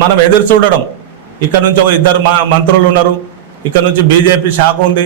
మనం ఎదురు చూడడం, ఇక్కడ నుంచి ఒక 2 మంత్రులు ఉన్నారు, ఇక్కడ నుంచి బీజేపీ శాఖ ఉంది,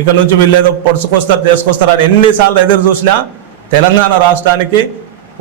ఇక్కడ నుంచి వీళ్ళేదో పొడుచుకొస్తారు చేసుకొస్తారు అని ఎన్నిసార్లు ఎదురు చూసినా తెలంగాణ రాష్ట్రానికి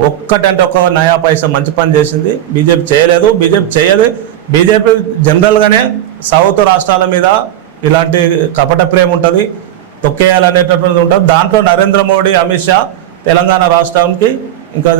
ఒక్కటంటే ఒక్క నయా పైసా మంచి పని చేసింది బీజేపీ చేయలేదు, బీజేపీ చేయదు. బీజేపీ జనరల్గానే సౌత్ రాష్ట్రాల మీద ఇలాంటి కపట ప్రేమ ఉంటుంది, తొక్కేయాలనేటటువంటిది ఉంటుంది. దాంట్లో నరేంద్ర మోడీ, అమిత్ షా తెలంగాణ రాష్ట్రానికి ఇంకా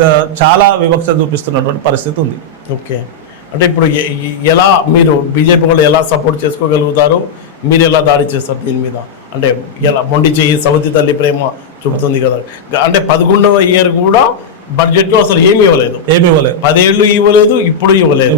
చాలా వివక్ష చూపిస్తున్నటువంటి పరిస్థితి ఉంది. ఓకే, అంటే ఇప్పుడు ఎలా మీరు బీజేపీ వాళ్ళు ఎలా సపోర్ట్ చేసుకోగలుగుతారు? మీరు ఎలా దాడి చేస్తారు దీని మీద? అంటే ఎలా మొండి చేయి సౌతి తల్లి ప్రేమ చూపుతుంది కదా. అంటే 11వ ఇయర్ కూడా బడ్జెట్లో అసలు ఏమి ఇవ్వలేదు, 10 ఏళ్ళు ఇవ్వలేదు, ఇప్పుడు ఇవ్వలేదు.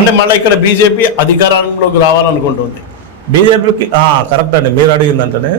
అంటే మళ్ళీ ఇక్కడ బీజేపీ అధికారంలోకి రావాలనుకుంటుంది. బీజేపీకి కరెక్ట్ అండి మీరు అడిగిందంటేనే.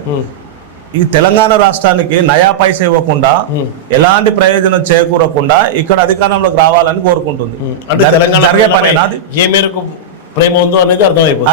ఈ తెలంగాణ రాష్ట్రానికి నయా పైసా ఇవ్వకుండా ఎలాంటి ప్రయోజనం చేకూరకుండా ఇక్కడ అధికారంలోకి రావాలని కోరుకుంటుంది. అంటే తెలంగాణ జరిగే పని ఏ మేరకు ప్రేమ ఉందో అనేది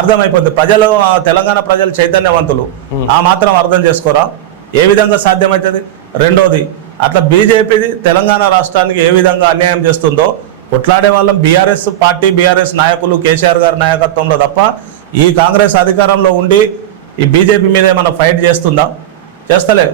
అర్థమైపోతుంది. ప్రజలు, తెలంగాణ ప్రజలు చైతన్యవంతులు, ఆ మాత్రం అర్థం చేసుకోరా? ఏ విధంగా సాధ్యమవుతుంది? రెండోది, అట్లా బీజేపీ తెలంగాణ రాష్ట్రానికి ఏ విధంగా అన్యాయం చేస్తుందో కొట్లాడే వాళ్ళం బీఆర్ఎస్ పార్టీ, బీఆర్ఎస్ నాయకులు, కేసీఆర్ గారి నాయకత్వంలో తప్ప ఈ కాంగ్రెస్ అధికారంలో ఉండి ఈ బీజేపీ మీద ఏమైనా ఫైట్ చేస్తుందా? చేస్తలే.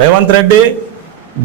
రేవంత్ రెడ్డి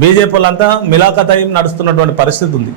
బీజేపీ వాళ్ళంతా మిలాఖత్ అయి నడుస్తున్నటువంటి పరిస్థితి ఉంది.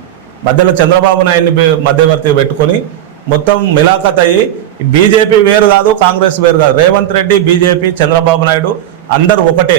మధ్యలో చంద్రబాబు నాయుడిని మధ్యవర్తి పెట్టుకొని మొత్తం మిలాఖత్ అయ్యి బీజేపీ వేరు కాదు, కాంగ్రెస్ వేరు కాదు. రేవంత్ రెడ్డి, బీజేపీ, చంద్రబాబు నాయుడు అందరు ఒకటే.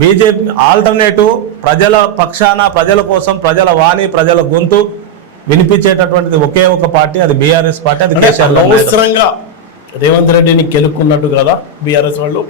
బీజేపీ ఆల్టర్నేటివ్, ప్రజల పక్షాన, ప్రజల కోసం, ప్రజల వాణి, ప్రజల గొంతు వినిపించేటటువంటిది ఒకే ఒక పార్టీ, అది బీఆర్ఎస్ పార్టీ. అది కేసీఆర్ అవసరంగా రేవంత్ రెడ్డిని కెలుక్కున్నట్టు కదా బీఆర్ఎస్ వాళ్ళు.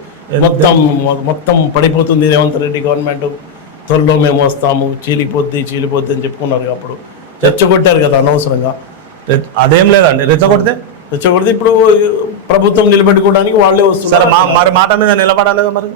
మొత్తం పడిపోతుంది రేవంత్ రెడ్డి గవర్నమెంట్, త్వరలో మేము వస్తాము, చీలిపోద్ది అని చెప్పుకున్నారు. అప్పుడు రెచ్చగొట్టారు కదా అనవసరంగా. అదేం లేదండి, రెచ్చగొడితే ఇప్పుడు ప్రభుత్వం నిలబెట్టుకోవడానికి వాళ్ళే వస్తున్నారు. మరి మాట మీద నిలబడాలి మరి.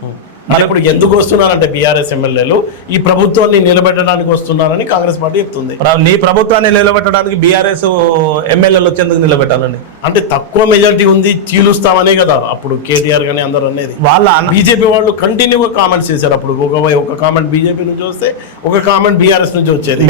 మరి ఇప్పుడు ఎందుకు వస్తున్నారంటే బీఆర్ఎస్ ఎమ్మెల్యేలు ఈ ప్రభుత్వాన్ని నిలబెట్టడానికి వస్తున్నారని కాంగ్రెస్ పార్టీ చెప్తుంది. నీ ప్రభుత్వాన్ని నిలబెట్టడానికి బీఆర్ఎస్ ఎమ్మెల్యేలు వచ్చేందుకు నిలబెట్టాలండి? అంటే తక్కువ మెజారిటీ ఉంది చీలుస్తామనే కదా అప్పుడు కేటీఆర్ గానీ అందరూ అనేది. వాళ్ళ బీజేపీ వాళ్ళు కంటిన్యూగా కామెంట్స్ చేశారు. అప్పుడు ఒక కామెంట్ బీజేపీ నుంచి వస్తే ఒక కామెంట్ బీఆర్ఎస్ నుంచి వచ్చేది.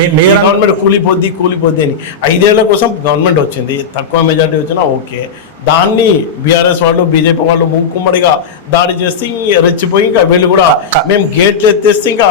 గవర్నమెంట్ కూలిపోద్ది అని 5 ఏళ్ల కోసం గవర్నమెంట్ వచ్చింది, తక్కువ మెజారిటీ వచ్చినా ఓకే. దాన్ని బీఆర్ఎస్ వాళ్ళు బీజేపీ వాళ్ళు మూకుమ్మడిగా దాడి చేస్తే రెచ్చిపోయి ఇంకా వీళ్ళు కూడా మేము గేట్లు ఎత్తేస్తే ఇంకా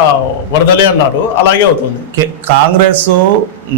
వరదలే అన్నాడు. అలాగే అవుతుంది. కాంగ్రెస్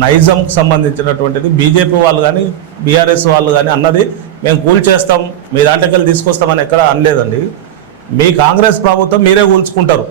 నైజం సంబంధించినటువంటిది బీజేపీ వాళ్ళు కానీ బీఆర్ఎస్ వాళ్ళు కానీ అన్నది మేము కూల్చేస్తాం, మీ దాంట్లోకి వెళ్ళి తీసుకొస్తామని ఎక్కడ అనలేదండి. మీ కాంగ్రెస్ ప్రభుత్వం మీరే కూల్చుకుంటారు.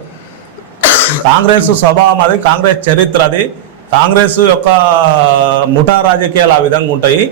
కాంగ్రెస్ స్వభావం అది, కాంగ్రెస్ చరిత్ర అది, కాంగ్రెస్ యొక్క ముఠా రాజకీయాలు ఆ విధంగా ఉంటాయి.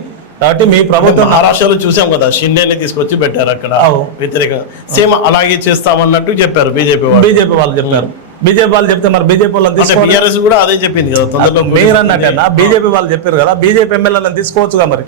కాబట్టి మీ ప్రభుత్వం మహారాష్ట్రలో చూసాం కదా, షిండేని తీసుకొచ్చి పెట్టారు అక్కడ వ్యతిరేకంగా. సేమ్ అలాగే చేస్తామన్నట్టు చెప్పారు బీజేపీ వాళ్ళు చెప్పారు. బీజేపీ వాళ్ళు చెప్తే మరి బీజేపీ వాళ్ళని బీఆర్ఎస్ కూడా అదే చెప్పింది కదా తొందరలో. మీరు అన్నట్టేనా? బీజేపీ వాళ్ళు చెప్పారు కదా, బీజేపీ ఎమ్మెల్యేలను తీసుకోవచ్చుగా, మరి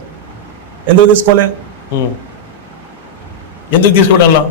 ఎందుకు తీసుకోలేదు? ఎందుకు తీసుకోవడంలో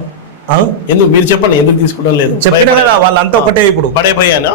ఎందుకు మీరు చెప్పండి, ఎందుకు తీసుకోవడం లేదు? చెప్పినా కదా, వాళ్ళంతా ఒకటే. ఇప్పుడు బడే భయ్ అయినా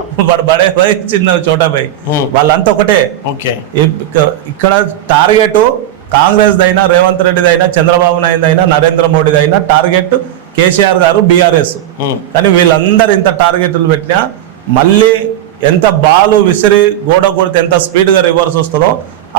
బడే భయ్, చిన్న చోటా భయ్, వాళ్ళంతా ఒకటే. ఓకే. ఇక్కడ టార్గెట్ కాంగ్రెస్ దైనా, రేవంత్ రెడ్డిదైనా, చంద్రబాబు నాయుడు అయినా, నరేంద్ర మోడీదైనా టార్గెట్ కేసీఆర్ గారు, బీఆర్ఎస్. కానీ వీళ్ళందరూ ఇంత టార్గెట్లు పెట్టినా మళ్ళీ ఎంత బాలు విసిరి గోడ కొడితే ఎంత స్పీడ్గా రివర్స్ వస్తుందో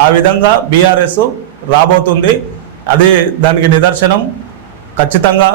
ఆ విధంగా బీఆర్ఎస్ రాబోతుంది. అది దానికి నిదర్శనం. ఖచ్చితంగా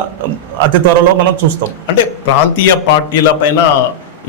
అతి త్వరలో మనం చూస్తాం. అంటే ప్రాంతీయ పార్టీల పైన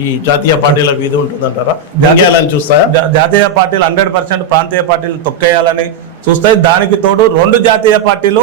ఈ జాతీయ పార్టీలకు ఇది ఉంటుందంటారా? చూస్తాయా జాతీయ పార్టీలు 100% ప్రాంతీయ పార్టీలు తొక్కేయాలని చూస్తాయి. దానికి తోడు 2 జాతీయ పార్టీలు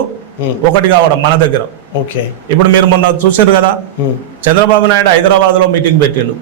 ఒకటి కావడం మన దగ్గర. ఓకే. ఇప్పుడు మీరు మొన్న చూసారు కదా, చంద్రబాబు నాయుడు హైదరాబాద్ లో మీటింగ్ పెట్టిండు.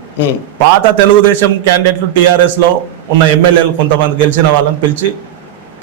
పాత తెలుగుదేశం క్యాండిడేట్లు, టీఆర్ఎస్ లో ఉన్న ఎమ్మెల్యేలు కొంతమంది గెలిచిన వాళ్ళని పిలిచి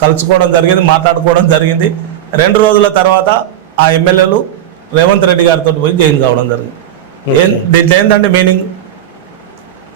కలుసుకోవడం జరిగింది, మాట్లాడుకోవడం జరిగింది. 2 రోజుల తర్వాత ఆ ఎమ్మెల్యేలు రేవంత్ రెడ్డి గారితో పోయి జాయిన్ కావడం జరిగింది. దీంట్లో ఏంటంటే మీనింగ్,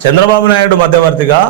చంద్రబాబు నాయుడు మధ్యవర్తిగా,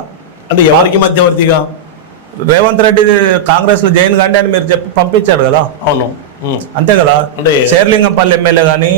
అంటే ఎవరికి మధ్యవర్తిగా? రేవంత్ రెడ్డి కాంగ్రెస్ లో జాయిన్ కాండి అని మీరు చెప్పి పంపించాడు కదా. అవును, అంతే కదా. అంటే శేర్లింగంపల్లి ఎమ్మెల్యే కానీ,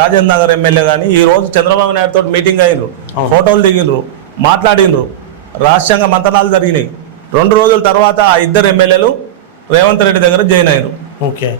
రాజేంద్ర నగర్ ఎమ్మెల్యే కానీ ఈ రోజు చంద్రబాబు నాయుడు తోటి మీటింగ్ అయినరు, ఫోటోలు దిగినరు, మాట్లాడినరు, రాష్ట్రంగా మంతనాలు జరిగినాయి. 2 రోజుల తర్వాత ఆ 2 ఎమ్మెల్యేలు రేవంత్ రెడ్డి దగ్గర జాయిన్ అయ్యారు. ఓకే.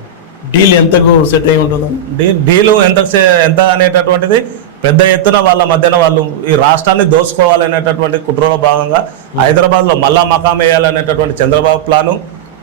డీల్ ఎంతకు సెట్ అయి ఉంటుంది? డీలు ఎంత అనేటటువంటిది పెద్ద ఎత్తున వాళ్ళ మధ్యన వాళ్ళు ఈ రాష్ట్రాన్ని దోసుకోవాలనేటటువంటి కుట్రలో భాగంగా హైదరాబాద్లో మళ్ళా మకాం వేయాలనేటటువంటి చంద్రబాబు ప్లాను,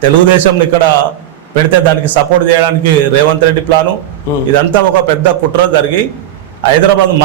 తెలుగుదేశంని ఇక్కడ పెడితే దానికి సపోర్ట్ చేయడానికి రేవంత్ రెడ్డి ప్లాను, ఇదంతా ఒక పెద్ద కుట్ర జరిగి హైదరాబాద్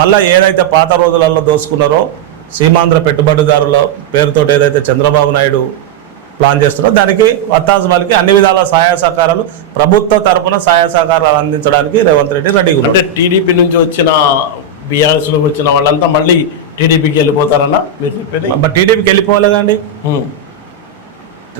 మళ్ళా ఏదైతే పాత రోజులలో దోసుకున్నారో సీమాంధ్ర పెట్టుబడిదారుల పేరుతో ఏదైతే చంద్రబాబు నాయుడు ప్లాన్ చేస్తున్నారో దానికి వత్తాసు వాళ్ళకి అన్ని విధాల సహాయ సహకారాలు ప్రభుత్వ తరఫున సహాయ సహకారాలు అందించడానికి రేవంత్ రెడ్డి రెడీగా ఉన్నారు. అంటే టీడీపీ నుంచి వచ్చిన బీఆర్ఎస్ లోకి వచ్చిన వాళ్ళంతా మళ్ళీ టీడీపీకి వెళ్ళిపోతారన్నా మీరు చెప్పేది? బట్ టీడీపీకి వెళ్ళిపోలేదండి.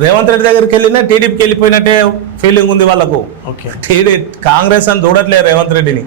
రేవంత్ రెడ్డి దగ్గరికి వెళ్ళినా టీడీపీకి వెళ్ళిపోయినట్టే ఫీలింగ్ ఉంది వాళ్ళకు. కాంగ్రెస్ అని చూడట్లేదు రేవంత్ రెడ్డిని.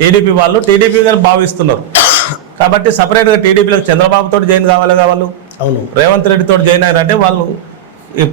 టీడీపీ వాళ్ళు టీడీపీ గారు భావిస్తున్నారు కాబట్టి సపరేట్ గా టీడీపీలో చంద్రబాబు తోటి జాయిన్ కావాలిగా వాళ్ళు. అవును, రేవంత్ రెడ్డి తోటి జాయిన్ అయ్యారంటే వాళ్ళు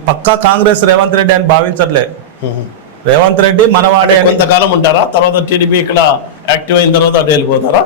పక్కా కాంగ్రెస్ రేవంత్ రెడ్డి అని భావించట్లే. రేవంత్ రెడ్డి మనవాడే. కొంతకాలం ఉంటారా, తర్వాత టీడీపీ ఇక్కడ యాక్టివ్ అయిన తర్వాత అటు వెళ్ళిపోతారా?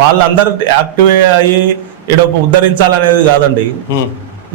వాళ్ళందరూ యాక్టివ్ అయ్యి ఇక్కడ ఉద్ధరించాలనేది కాదండి.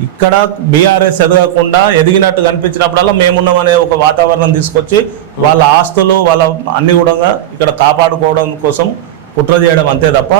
ఇక్కడ బీఆర్ఎస్ ఎదగకుండా ఎదిగినట్టు కనిపించినప్పుడల్లా మేమున్నామనే ఒక వాతావరణం తీసుకొచ్చి వాళ్ళ ఆస్తులు వాళ్ళ అన్ని కూడా ఇక్కడ కాపాడుకోవడం కోసం కుట్ర చేయడం అంతే తప్ప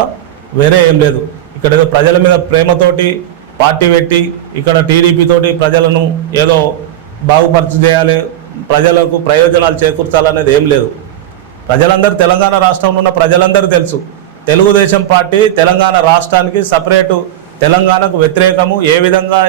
వేరే ఏం లేదు. ఇక్కడ ఏదో ప్రజల మీద ప్రేమతోటి పార్టీ పెట్టి ఇక్కడ టీడీపీ తోటి ప్రజలను ఏదో బాగుపరచు చేయాలి, ప్రజలకు ప్రయోజనాలు చేకూర్చాలనేది ఏం లేదు. ప్రజలందరూ, తెలంగాణ రాష్ట్రంలో ఉన్న ప్రజలందరూ తెలుసు, తెలుగుదేశం పార్టీ తెలంగాణ రాష్ట్రానికి సపరేటు, తెలంగాణకు వ్యతిరేకము, ఏ విధంగా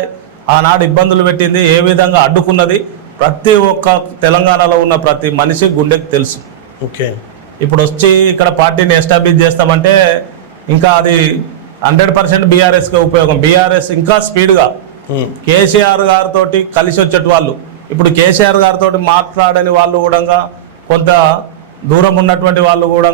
ఆనాడు ఇబ్బందులు పెట్టింది, ఏ విధంగా అడ్డుకున్నది ప్రతి ఒక్క తెలంగాణలో ఉన్న ప్రతి మనిషి గుండెకి తెలుసు. ఓకే. ఇప్పుడు వచ్చి ఇక్కడ పార్టీని ఎస్టాబ్లిష్ చేస్తామంటే ఇంకా అది 100% బీఆర్ఎస్కి ఉపయోగం. బీఆర్ఎస్ ఇంకా స్పీడ్గా కేసీఆర్ గారితో కలిసి వచ్చేటి వాళ్ళు, ఇప్పుడు కేసీఆర్ గారితో మాట్లాడని వాళ్ళు కూడా, కొంత దూరం ఉన్నటువంటి వాళ్ళు కూడా,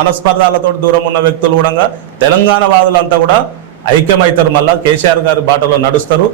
మనస్పర్ధాలతో దూరం ఉన్న వ్యక్తులు కూడా, తెలంగాణ వాదులంతా కూడా ఐక్యమవుతారు. మళ్ళీ కేసీఆర్ గారి బాటలో నడుస్తారు.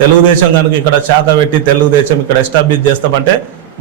తెలుగుదేశం కనుక ఇక్కడ శాఖ పెట్టి తెలుగుదేశం ఇక్కడ ఎస్టాబ్లిష్ చేస్తామంటే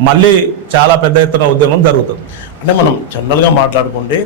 మళ్ళీ చాలా పెద్ద ఎత్తున ఉద్యమం జరుగుతుంది. అంటే మనం జనరల్గా మాట్లాడుకుంటే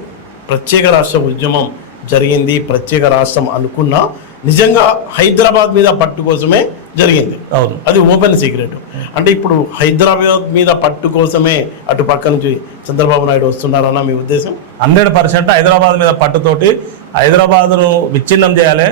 ప్రత్యేక రాష్ట్ర ఉద్యమం జరిగింది, ప్రత్యేక రాష్ట్రం అనుకున్నా నిజంగా హైదరాబాద్ మీద పట్టు కోసమే జరిగింది. అవును, అది ఓపెన్ సీక్రెట్. అంటే ఇప్పుడు హైదరాబాద్ మీద పట్టు కోసమే అటు పక్క నుంచి చంద్రబాబు నాయుడు వస్తున్నారన్న మీ ఉద్దేశం? 100% హైదరాబాద్ మీద పట్టుతోటి హైదరాబాద్ను విచ్ఛిన్నం చేయాలి.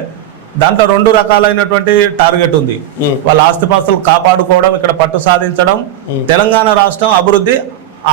దాంట్లో 2 రకాలైనటువంటి టార్గెట్ ఉంది. వాళ్ళ ఆస్తిపాస్తులు కాపాడుకోవడం, ఇక్కడ పట్టు సాధించడం, తెలంగాణ రాష్ట్రం అభివృద్ధి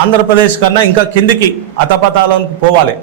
ఆంధ్రప్రదేశ్ కన్నా ఇంకా కిందికి అతపతాలకు పోవాలి.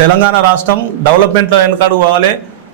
తెలంగాణ రాష్ట్రం డెవలప్మెంట్లో వెనకాడు పోవాలి,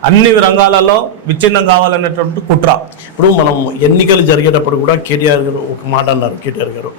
అన్ని రంగాలలో విచ్ఛిన్నం కావాలనేటువంటి కుట్ర. ఇప్పుడు మనం ఎన్నికలు జరిగేటప్పుడు కూడా కేటీఆర్ గారు ఒక మాట అన్నారు. కేటీఆర్ గారు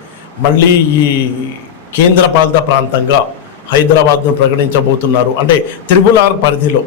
మళ్ళీ ఈ కేంద్ర పాలిత ప్రాంతంగా హైదరాబాద్ను ప్రకటించబోతున్నారు అంటే RRR పరిధిలో.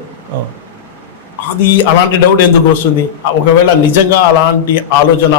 అది అలాంటి డౌట్ ఎందుకు వస్తుంది? ఒకవేళ నిజంగా అలాంటి ఆలోచన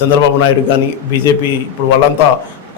చంద్రబాబు నాయుడు కానీ బీజేపీ ఇప్పుడు వాళ్ళంతా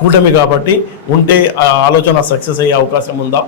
కూటమి కాబట్టి ఉంటే ఆ ఆలోచన సక్సెస్ అయ్యే అవకాశం ఉందా?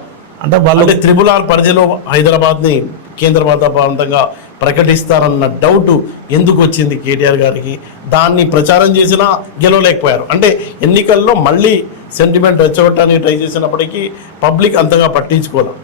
అంటే వాళ్ళు RRR పరిధిలో హైదరాబాద్ని కేంద్ర పాలిత ప్రాంతంగా ప్రకటిస్తారన్న డౌట్ ఎందుకు వచ్చింది కేటీఆర్ గారికి? దాన్ని ప్రచారం చేసినా గెలవలేకపోయారు. అంటే ఎన్నికల్లో మళ్ళీ సెంటిమెంట్ రెచ్చగొట్టడానికి ట్రై చేసినప్పటికీ పబ్లిక్ అంతగా పట్టించుకోలేదు.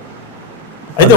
అయితే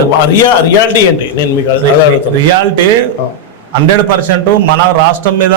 రియాలిటీ ఏంటి? నేను మీకు రియాలిటీ 100% మన రాష్ట్రం మీద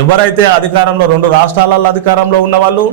ఎవరైతే అధికారంలో 2 రాష్ట్రాలలో అధికారంలో ఉన్న వాళ్ళు,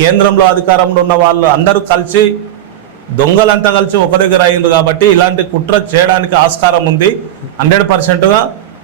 కేంద్రంలో అధికారంలో ఉన్న వాళ్ళు అందరూ కలిసి దొంగలంతా కలిసి ఒక దగ్గర అయింది కాబట్టి ఇలాంటి కుట్ర చేయడానికి ఆస్కారం ఉంది. 100%గా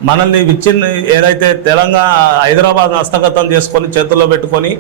మనల్ని ఏదైతే తెలంగాణ హైదరాబాద్ హస్తగతం చేసుకొని చేతుల్లో పెట్టుకొని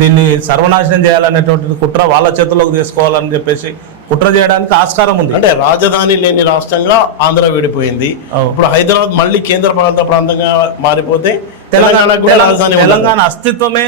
దీన్ని సర్వనాశనం చేయాలనేటువంటి కుట్ర వాళ్ళ చేతుల్లోకి తీసుకోవాలని చెప్పేసి కుట్ర చేయడానికి ఆస్కారం ఉంది. అంటే రాజధాని లేని రాష్ట్రంగా ఆంధ్ర విడిపోయింది. ఇప్పుడు హైదరాబాద్ మళ్ళీ కేంద్ర పాలిత ప్రాంతంగా మారిపోతే తెలంగాణ అస్తిత్వమే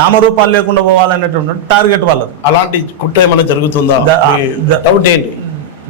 నామరూపాలు లేకుండా పోవాలనేటువంటి టార్గెట్ వాళ్ళది. అలాంటి కుట్ర ఏమైనా జరుగుతుందా? డౌట్ ఏంటి?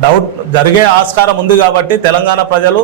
డౌట్ జరిగే ఆస్కారం ఉంది కాబట్టి తెలంగాణ ప్రజలు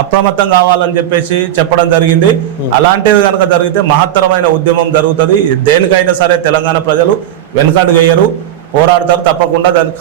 అప్రమత్తం కావాలని చెప్పేసి చెప్పడం జరిగింది. అలాంటిది కనుక జరిగితే మహత్తరమైన ఉద్యమం జరుగుతుంది. దేనికైనా సరే తెలంగాణ ప్రజలు వెనుకాడు వేయరు, పోరాడతారు. తప్పకుండా దాన్ని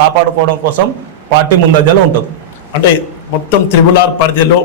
కాపాడుకోవడం కోసం పార్టీ ముందంజలో ఉంటుంది. అంటే మొత్తం RRR పరిధిలో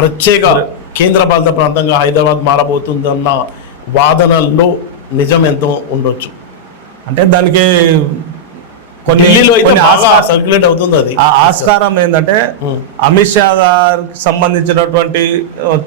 ప్రత్యేక కేంద్ర పాలిత ప్రాంతంగా హైదరాబాద్ మారబోతుందన్న వాదనల్లో నిజం ఎంతో ఉండొచ్చు. అంటే దానికి సర్క్యులేట్ అవుతుంది. అది ఆస్కారం ఏంటంటే అమిత్ షా గారికి సంబంధించినటువంటి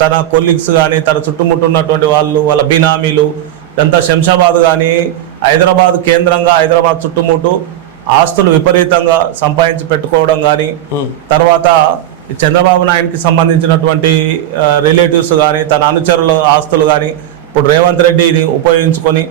తన కొలీగ్స్ కానీ తన చుట్టుముట్టున్నటువంటి వాళ్ళు, వాళ్ళ బినామీలు, ఇదంతా శంషాబాద్ కానీ హైదరాబాద్ కేంద్రంగా హైదరాబాద్ చుట్టుముట్టు ఆస్తులు విపరీతంగా సంపాదించి పెట్టుకోవడం కానీ, తర్వాత చంద్రబాబు నాయుడుకి సంబంధించినటువంటి రిలేటివ్స్ కానీ తన అనుచరుల ఆస్తులు కానీ ఇప్పుడు రేవంత్ రెడ్డిని ఉపయోగించుకొని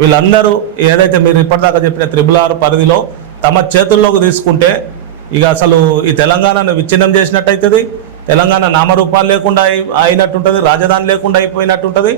వీళ్ళందరూ ఏదైతే మీరు ఇప్పటిదాకా చెప్పిన RRR పరిధిలో తమ చేతుల్లోకి తీసుకుంటే ఇక అసలు ఈ తెలంగాణను విచ్ఛిన్నం చేసినట్టయితుంది. తెలంగాణ నామరూపాలు లేకుండా అయినట్టుంటుంది, రాజధాని లేకుండా అయిపోయినట్టుంటుంది.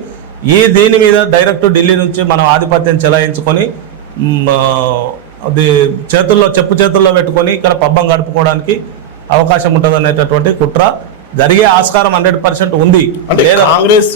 దీని మీద డైరెక్ట్ ఢిల్లీ నుంచి మనం ఆధిపత్యం చెలాయించుకొని అది చెప్పు చేతుల్లో పెట్టుకొని ఇక్కడ పబ్బం గడుపుకోవడానికి అవకాశం ఉంటుంది అనేటటువంటి కుట్ర జరిగే ఆస్కారం 100% ఉంది. అంటే కాంగ్రెస్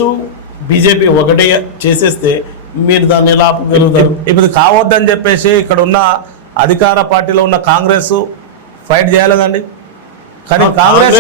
బీజేపీ ఒకటే చేసేస్తే మీరు దాన్ని ఎలా ఆపగలుగుతారు? ఇప్పుడు కావద్దని చెప్పేసి ఇక్కడ ఉన్న అధికార పార్టీలో ఉన్న కాంగ్రెస్ ఫైట్ చేయాలండి. కానీ కాంగ్రెస్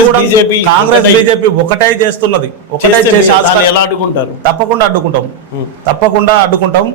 బీజేపీ ఒకటే చేస్తున్నది. ఒకటే చేసి ఎలా అడ్డుకుంటారు? తప్పకుండా అడ్డుకుంటాం.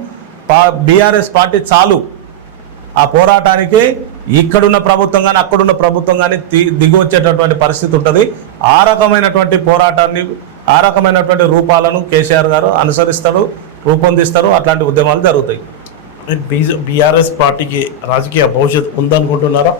బీఆర్ఎస్ పార్టీ చాలు ఆ పోరాటానికి. ఇక్కడున్న ప్రభుత్వం కానీ అక్కడున్న ప్రభుత్వం కానీ దిగి వచ్చేటటువంటి పరిస్థితి ఉంటుంది. ఆ రకమైనటువంటి పోరాటాన్ని, ఆ రకమైనటువంటి రూపాలను కేసీఆర్ గారు అనుసరిస్తారు, రూపొందిస్తారు. అట్లాంటి ఉద్యమాలు జరుగుతాయి. బీఆర్ఎస్ పార్టీకి రాజకీయ భవిష్యత్తు ఉందనుకుంటున్నారా?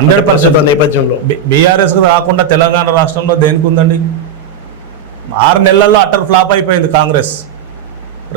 100% నేపథ్యంలో బీఆర్ఎస్ రాకుండా తెలంగాణ రాష్ట్రంలో దేనికి ఉందండి? 6 నెలల్లో అటర్ ఫ్లాప్ అయిపోయింది కాంగ్రెస్.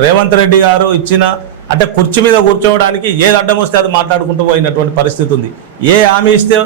రేవంత్ రెడ్డి గారు ఇచ్చిన అంటే కుర్చీ మీద కూర్చోవడానికి ఏది అడ్డం వస్తే అది మాట్లాడుకుంటూ పోయినటువంటి పరిస్థితి ఉంది. ఏ హామీ ఇస్తే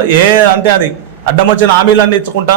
అంటే అది అడ్డం వచ్చిన హామీలన్నీ ఇచ్చుకుంటా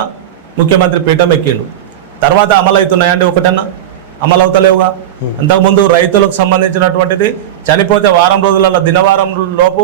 ముఖ్యమంత్రి పీఠం ఎక్కిండు. తర్వాత అమలు అవుతున్నాయండి? ఒకటన్నా అమలు అవుతలేవుగా. అంతకుముందు రైతులకు సంబంధించినటువంటిది చనిపోతే వారం రోజులలో దినవారం లోపు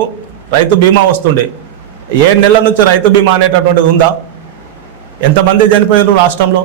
రైతు బీమా వస్తుండే. 7 నెలల నుంచి రైతు బీమా అనేటటువంటిది ఉందా? ఎంతమంది చనిపోయారు రాష్ట్రంలో?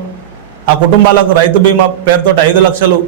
ఆ కుటుంబాలకు రైతు బీమా పేరుతో 5 లక్షలు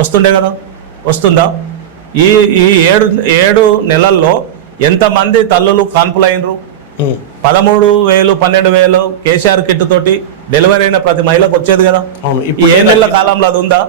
వస్తుండే కదా, వస్తుందా? ఈ 7 నెలల్లో ఎంతమంది తల్లులు కాన్పులైనరు? 13,000 12,000 కేసీఆర్ కిట్ తోటి డెలివరీ అయిన ప్రతి మహిళకు వచ్చేది కదా. ఈ 7 నెలల కాలంలో అది ఉందా?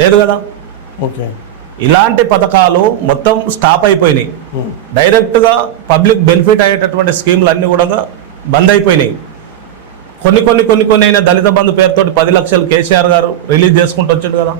లేదు కదా. ఇలాంటి పథకాలు మొత్తం స్టాప్ అయిపోయినాయి. డైరెక్ట్గా పబ్లిక్ బెనిఫిట్ అయ్యేటటువంటి స్కీములు అన్నీ కూడా బంద్ అయిపోయినాయి. కొన్ని అయినా దళిత బంధు పేరుతోటి 10 లక్షలు కేసీఆర్ గారు రిలీజ్ చేసుకుంటూ వచ్చిండు కదా.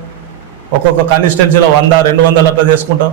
ఒక్కొక్క కాన్స్టిట్యున్సీలో 100, 200 అట్లా చేసుకుంటాం.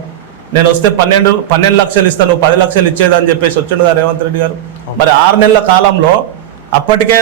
నేను వస్తే 12 లక్షలు ఇస్తాను, 10 లక్షలు ఇచ్చేదని చెప్పేసి వచ్చిండు కదా రేవంత్ రెడ్డి గారు. మరి 6 నెలల కాలంలో అప్పటికే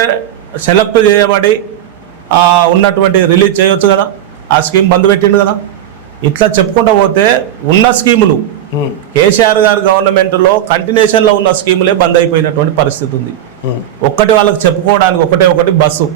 సెలెక్ట్ చేయబడి ఉన్నటువంటి రిలీజ్ చేయొచ్చు కదా. ఆ స్కీమ్ బంద్ పెట్టిండు కదా. ఇట్లా చెప్పుకుంటూ పోతే ఉన్న స్కీములు కేసీఆర్ గారు గవర్నమెంట్లో కంటిన్యూషన్లో ఉన్న స్కీములే బంద్ అయిపోయినటువంటి పరిస్థితి ఉంది. ఒక్కటి వాళ్ళకి చెప్పుకోవడానికి ఒకటి బస్సు,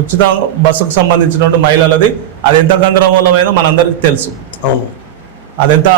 ఉచిత బస్సుకు సంబంధించినటువంటి మహిళలది. అది ఎంత గందరగోళమైందో మనందరికీ తెలుసు. అవును, అదెంత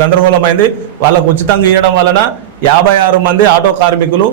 గందరగోళమైంది. వాళ్ళకు ఉచితంగా ఇవ్వడం వలన 56 మంది ఆటో కార్మికులు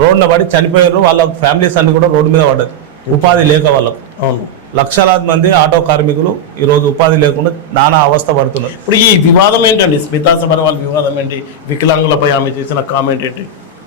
రోడ్డున పడి చనిపోయారు. వాళ్ళ ఫ్యామిలీస్ అన్ని కూడా రోడ్డు మీద పడ్డారు, ఉపాధి లేక వాళ్ళకు. అవును, లక్షలాది మంది ఆటో కార్మికులు ఈరోజు ఉపాధి లేకుండా నానా అవస్థ పడుతున్నారు. ఇప్పుడు ఈ వివాదం ఏంటండి? స్మితా సబర్వాల్ వివాదం ఏంటి? వికలాంగులపై ఆమె చేసిన కామెంట్ ఏంటి?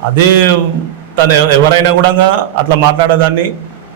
అదే తను ఎవరైనా కూడా అట్లా మాట్లాడేదాన్ని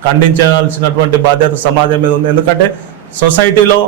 ఖండించాల్సినటువంటి బాధ్యత సమాజం మీద ఉంది. ఎందుకంటే సొసైటీలో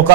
ఒక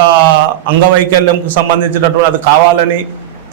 అంగవైకల్యంకు సంబంధించినటువంటి అది కావాలని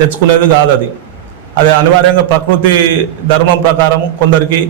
తెచ్చుకునేది కాదు. అది అనివార్యంగా ప్రకృతి ధర్మం ప్రకారం కొందరికి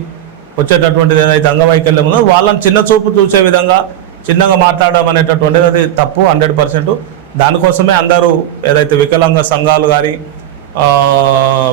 వచ్చేటటువంటిది ఏదైతే అంగవైకల్యం ఉందో వాళ్ళని చిన్న చూపు చూసే విధంగా చిన్నగా మాట్లాడడం అనేటటువంటిది అది తప్పు 100%. దానికోసమే అందరూ ఏదైతే వికలాంగ సంఘాలు కానీ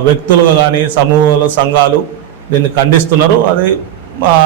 వ్యక్తులుగా కానీ సమూహాలు సంఘాలు దీన్ని ఖండిస్తున్నారు. అది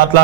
అట్లా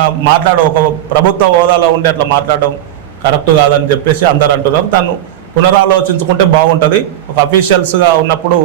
ఒక ప్రభుత్వ హోదాలో ఉండి అట్లా మాట్లాడడం కరెక్ట్ కాదని చెప్పేసి అందరు అంటున్నారు. తను పునరాలోచించుకుంటే బాగుంటుంది. ఒక అఫీషియల్స్గా ఉన్నప్పుడు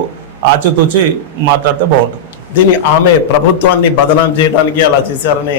ఆచితూచి మాట్లాడితే బాగుంటుంది. దీన్ని ఆమె ప్రభుత్వాన్ని బదనాం చేయడానికి అలా చేశారనే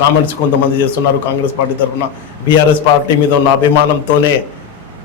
కామెంట్స్ కొంతమంది చేస్తున్నారు. కాంగ్రెస్ పార్టీ తరఫున బీఆర్ఎస్ పార్టీ మీద ఉన్న అభిమానంతోనే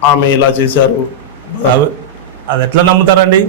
ఆమె ఇలా చేశారు. అది ఎట్లా నమ్ముతారండి?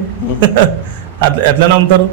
ఎట్లా నమ్ముతారు?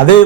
అది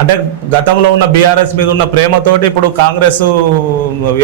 అంటే గతంలో ఉన్న బీఆర్ఎస్ మీద ఉన్న ప్రేమతోటి ఇప్పుడు కాంగ్రెస్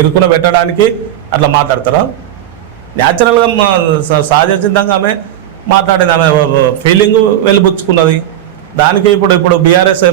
ఇరుకున పెట్టడానికి అట్లా మాట్లాడతారా? న్యాచురల్గా సహజసిద్ధంగా ఆమె మాట్లాడింది, ఆమె ఫీలింగ్ వెలిబుచ్చుకున్నది. దానికి ఇప్పుడు బీఆర్ఎస్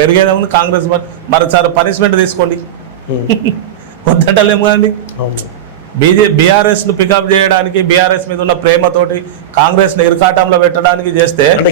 పెరిగేదేముంది? కాంగ్రెస్ మరోసారి పనిష్మెంట్ తీసుకోండి వద్దంటలేము కదండి. బీఆర్ఎస్ను పికప్ చేయడానికి బీఆర్ఎస్ మీద ఉన్న ప్రేమతోటి కాంగ్రెస్ను ఇరుకాటంలో పెట్టడానికి చేస్తే అంటే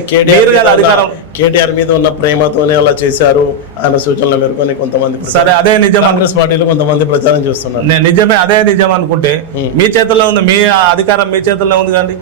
కేటీఆర్ మీద ఉన్న ప్రేమతోనే అలా చేశారు ఆయన సూచనల మేరకు కొంతమంది. సరే, అదే నిజం. కాంగ్రెస్ పార్టీలో కొంతమంది ప్రచారం చేస్తున్నారు. నిజమే, అదే నిజం అనుకుంటే మీ చేతుల్లో ఉంది, మీ అధికారం మీ చేతుల్లో ఉంది కానీ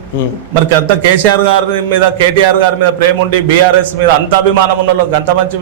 మరి అంత కేసీఆర్ గారి మీద కేటీఆర్ గారి మీద ప్రేమ ఉండి బీఆర్ఎస్ మీద అంత అభిమానం ఉన్న వాళ్ళు అంత మంచి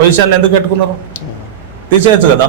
పొజిషన్ ఎందుకు పెట్టుకున్నారు? తీసేయచ్చు కదా.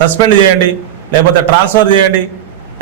సస్పెండ్ చేయండి, లేకపోతే ట్రాన్స్ఫర్ చేయండి,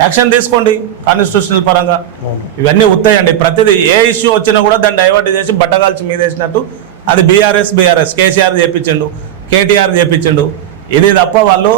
యాక్షన్ తీసుకోండి కాన్స్టిట్యూషనల్ పరంగా. ఇవన్నీ ఉత్తాయండి. ప్రతిదీ ఏ ఇష్యూ వచ్చినా కూడా దాన్ని డైవర్ట్ చేసి బట్టగాల్చి మీద వేసినట్టు అది బీఆర్ఎస్ కేసీఆర్ చేపించిండు, కేటీఆర్ చేపించిండు. ఇది తప్ప వాళ్ళు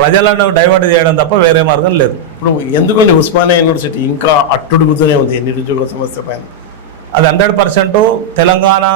ప్రజలను డైవర్ట్ చేయడం తప్ప వేరే మార్గం లేదు. ఇప్పుడు ఎందుకండి ఉస్మానియా యూనివర్సిటీ ఇంకా అట్టుడుగుతూనే ఉంది నిరుద్యోగ సమస్య పైన? అది 100% తెలంగాణ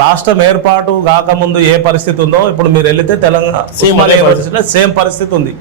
రాష్ట్రం ఏర్పాటు కాకముందు ఏ పరిస్థితి ఉందో ఇప్పుడు మీరు వెళితే తెలంగాణ యూనివర్సిటీలో సేమ్ పరిస్థితి ఉంది.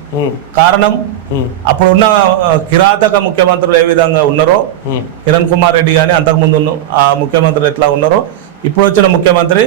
కారణం అప్పుడున్న కిరాతక ముఖ్యమంత్రులు ఏ విధంగా ఉన్నారో, కిరణ్ కుమార్ రెడ్డి కానీ అంతకుముందు ఆ ముఖ్యమంత్రులు ఎట్లా ఉన్నారో, ఇప్పుడు వచ్చిన ముఖ్యమంత్రి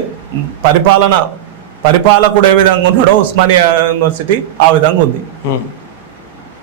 పరిపాలకుడు ఏ విధంగా ఉన్నాడో ఉస్మానియా యూనివర్సిటీ ఆ విధంగా ఉంది.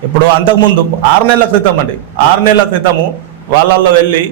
ఇప్పుడు అంతకుముందు 6 నెలల క్రితం 6 నెలల క్రితము వాళ్ళల్లో వెళ్ళి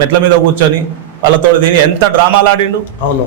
మెట్ల మీద కూర్చొని వాళ్ళతో దీని ఎంత డ్రామాలు ఆడిండు. అవును,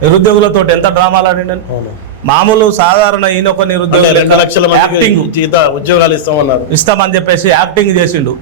నిరుద్యోగులతో ఎంత డ్రామాలు ఆడిండు. మామూలు సాధారణ ఈయన ఒక నిరుద్యోగ 2 లక్షల ఉద్యోగాలు ఇస్తామని చెప్పేసి యాక్టింగ్ చేసిండు.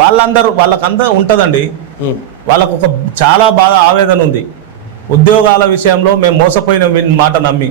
వాళ్ళకంతా ఉంటదండి. వాళ్ళకు ఒక చాలా బాగా ఆవేదన ఉంది. ఉద్యోగాల విషయంలో మేము మోసపోయిన మాట నమ్మి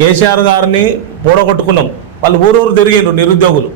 కేసీఆర్ గారిని ఓడగొట్టుకున్నాం. వాళ్ళు ఊరూరు తిరిగిండ్రు నిరుద్యోగులు.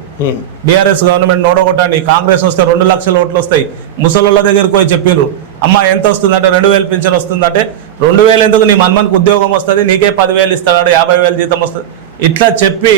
బీఆర్ఎస్ గవర్నమెంట్ ఓడగొట్టండి, కాంగ్రెస్ వస్తే 2 లక్షల ఓట్లు వస్తాయి. ముసలోళ్ళ దగ్గరికి పోయి చెప్పిండ్రు, అమ్మ ఎంత వస్తుందంటే 2,000 పింఛన్ వస్తుందంటే 2,000 ఎందుకు, నీ మన్మన్కి ఉద్యోగం వస్తుంది, నీకే 10,000 ఇస్తాడు, 50,000 జీతం వస్తుంది. ఇట్లా చెప్పి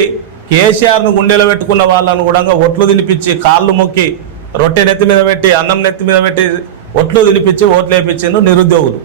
కేసీఆర్ను గుండెలో పెట్టుకున్న వాళ్ళను కూడా ఒట్లు తినిపించి కాళ్ళు మొక్కి రొట్టె నెత్తి మీద పెట్టి అన్నం నెత్తి మీద పెట్టి ఒట్లు తినిపించి ఓట్లు వేయించిండ్రు నిరుద్యోగులు.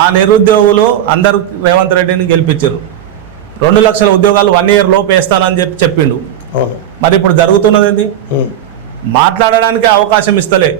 ఆ నిరుద్యోగులు అందరు రేవంత్ రెడ్డిని గెలిపించారు. 2 లక్షల ఉద్యోగాలు 1 year లోపు వేస్తానని చెప్పిండు. మరి ఇప్పుడు జరుగుతున్నది ఏంటి? మాట్లాడడానికి అవకాశం ఇస్తలే,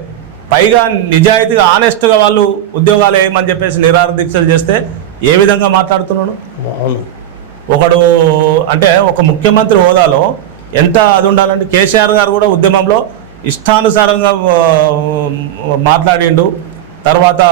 పైగా నిజాయితీగా ఆనెస్ట్గా వాళ్ళు ఉద్యోగాలు వేయమని చెప్పేసి నిరాహార దీక్షలు చేస్తే ఏ విధంగా మాట్లాడుతున్నాడు? ఒకడు అంటే ఒక ముఖ్యమంత్రి హోదాలో ఎంత అది ఉండాలంటే కేసీఆర్ గారు కూడా ఉద్యమంలో ఇష్టానుసారంగా మాట్లాడిండు. తర్వాత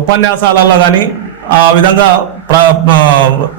ఉపన్యాసాలలో కానీ ఆ విధంగా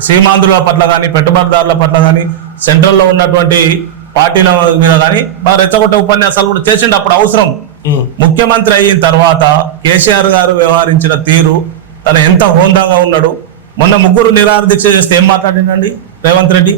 సీమాంధ్రుల పట్ల కానీ పెట్టుబడిదారుల పట్ల కానీ సెంట్రల్లో ఉన్నటువంటి పార్టీల మీద కానీ బాగా రెచ్చగొట్టే ఉపన్యాసాలు కూడా చేసిండు. అప్పుడు అవసరం. ముఖ్యమంత్రి అయిన తర్వాత కేసీఆర్ గారు వ్యవహరించిన తీరు, తను ఎంత హోందాగా ఉన్నాడు. మొన్న 3 నిరాహార దీక్ష చేస్తే ఏం మాట్లాడిండండి రేవంత్ రెడ్డి?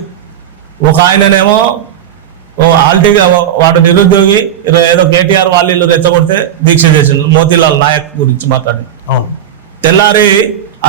ఒక ఆయననేమో ఆల్టీగా వాడు నిరుద్యోగి ఏదో కేటీఆర్ వాళ్ళు రెచ్చగొడితే దీక్ష చేసిండు, మోతీలాల్ నాయక్ గురించి మాట్లాడి. తెల్లారి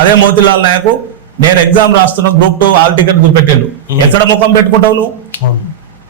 అదే మోతీలాల్ నాయక్ నేను ఎగ్జామ్ రాస్తున్నా గ్రూప్ 2 ఆల్ టికెట్ చూపెట్టిండు. ఎక్కడ ముఖం పెట్టుకుంటావు నువ్వు?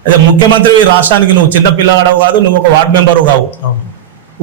అదే ముఖ్యమంత్రి రాష్ట్రానికి నువ్వు చిన్న పిల్లగాడవు కాదు, నువ్వు ఒక వార్డు మెంబరు కావు.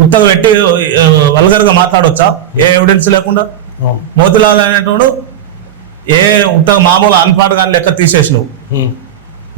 ఉత్తగా పెట్టి వల్గర్గా మాట్లాడవచ్చా ఏ ఎవిడెన్స్ లేకుండా? మోతీలాల్ అనేటోడు ఏ ఉత్తగా మామూలు అన్పాడు కానీ లెక్క తీసేసి నువ్వు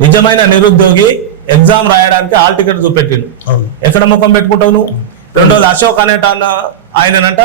నిజమైన నిరుద్యోగి ఎగ్జామ్ రాయడానికి ఆల్ టికెట్ చూపెట్టిండు. ఎక్కడ ముఖం పెట్టుకుంటావు నువ్వు? రెండోది అశోక్ అనేట ఆయనంట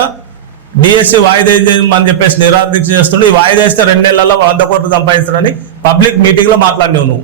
డిఎస్సి వాయిదా అని చెప్పేసి నిరాహార దీక్ష చేస్తుండే. ఈ వాయిదా వేస్తే 2 నెలల్లో 100 కోట్లు సంపాదిస్తాడని పబ్లిక్ మీటింగ్ లో మాట్లాడినావు నువ్వు.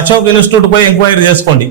అశోక్ ఇన్స్టిట్యూట్ పోయి ఎంక్వైరీ చేసుకోండి.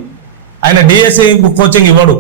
ఆయన డిఎస్సి కోచింగ్ ఇవ్వడు,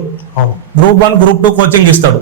గ్రూప్ 1 గ్రూప్ 2 కోచింగ్ ఇస్తాడు.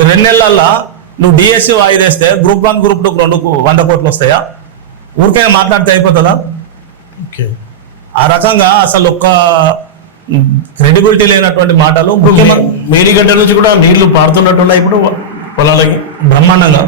ఈ 2 నెలల్లో నువ్వు డిఎస్సి వాయిదేస్తే గ్రూప్ 1 గ్రూప్ 2 100 కోట్లు వస్తాయా? ఊరికైనా మాట్లాడితే అయిపోతుందా? ఆ రకంగా అసలు ఒక్క క్రెడిబిలిటీ లేనటువంటి మాటలు. మేడిగడ్డ నుంచి కూడా నీళ్లు పారుతున్నట్టున్నాయి ఇప్పుడు పొలాలకి బ్రహ్మాండంగా.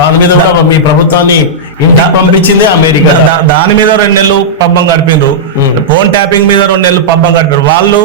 దాని మీద కూడా మీ ప్రభుత్వాన్ని పంపించిందే అమెరికా. దాని మీద 2 నెలలు పబ్బం గడిపిండ్రు. ఫోన్ ట్యాపింగ్ మీద 2 నెలలు పబ్బం గడిపారు. వాళ్ళు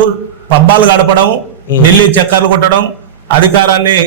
పబ్బాలు గడపడం, ఢిల్లీ చక్కర్లు కొట్టడం, అధికారాన్ని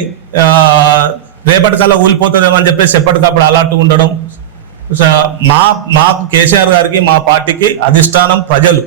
రేపటికల్లా ఊలిపోతుందేమో అని చెప్పేసి ఎప్పటికప్పుడు అలర్ట్ ఉండడం. మాకు కేసీఆర్ గారికి మా పార్టీకి అధిష్టానం ప్రజలు,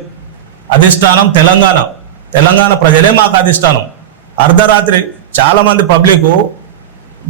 అధిష్టానం తెలంగాణ ప్రజలే మాకు అధిష్టానం. అర్ధరాత్రి చాలా మంది పబ్లిక్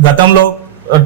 గతంలో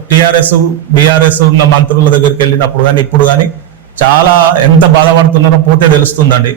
టిఆర్ఎస్ బీఆర్ఎస్ ఉన్న మంత్రుల దగ్గరికి వెళ్ళినప్పుడు కానీ ఇప్పుడు కానీ చాలా ఎంత బాధపడుతున్నారో పోతే తెలుస్తుందండి.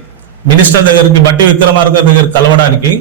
మినిస్టర్ దగ్గరికి బట్టి విక్రమార్క దగ్గరికి కలవడానికి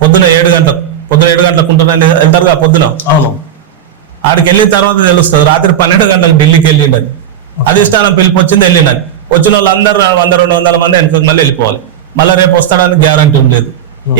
పొద్దున 7 గంటలకు ఉంటుందని వెళ్తారుగా పొద్దున. అవును, ఆడికి వెళ్ళిన తర్వాత తెలుస్తుంది రాత్రి 12 గంటలకు ఢిల్లీకి వెళ్ళిండని. అధిష్టానం పిలిపి వచ్చింది, వెళ్ళిందని. వచ్చిన వాళ్ళందరూ 100-200 మంది వెనకకి మళ్ళీ వెళ్ళిపోవాలి. మళ్ళీ రేపు వస్తాడని గ్యారంటీ లేదు.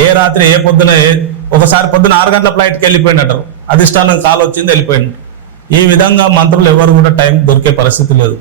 ఏ రాత్రి ఏ పొద్దున ఒకసారి పొద్దున 6 గంటల ఫ్లైట్కి వెళ్ళిపోయినట్టు అధిష్టానం కాల్ వచ్చింది, వెళ్ళిపోయినట్టు. ఈ విధంగా మంత్రులు ఎవరు కూడా టైం దొరికే పరిస్థితి లేదు.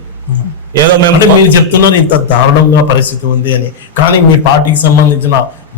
ఏదో మీరు చెప్తున్నారు ఇంత దారుణంగా పరిస్థితి ఉంది అని, కానీ మీ పార్టీకి సంబంధించిన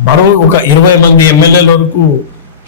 మరో ఒక 20 మంది ఎమ్మెల్యేల వరకు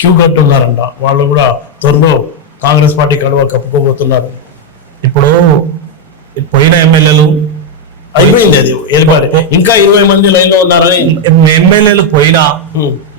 క్యూ కట్టున్నారంట. వాళ్ళు కూడా త్వరలో కాంగ్రెస్ పార్టీ కడువ కప్పుకోబోతున్నారు. ఇప్పుడు పోయిన ఎమ్మెల్యేలు అయిపోయింది, అది ఏర్పాటు. ఇంకా 20 మంది లైన్ లో ఉన్నారని. ఎమ్మెల్యేలు పోయినా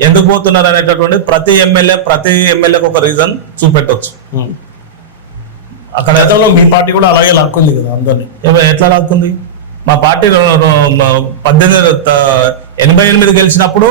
ఎందుకు పోతున్నారు అనేటటువంటి ప్రతి ఎమ్మెల్యేకి ఒక రీజన్ చూపెట్టవచ్చు. అక్కడ గతంలో మీ పార్టీ కూడా అలాగే లాక్కుంది కదా అందరినీ. ఎట్లా లాక్కుంది? మా పార్టీ 88 గెలిచినప్పుడు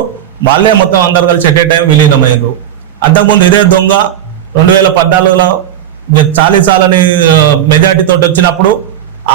వాళ్ళే మొత్తం అందరు కలిసి ఎట్ ఏ టైం విలీనమయ్యారు. అంతకుముందు ఇదే దొంగ 2014లో చాలని మెజార్టీ తోటి వచ్చినప్పుడు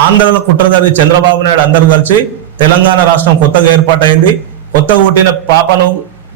ఆంధ్రలో కుట్ర జరిగి చంద్రబాబు నాయుడు అందరూ కలిసి తెలంగాణ రాష్ట్రం కొత్తగా ఏర్పాటైంది. కొత్తగా పుట్టిన పాపను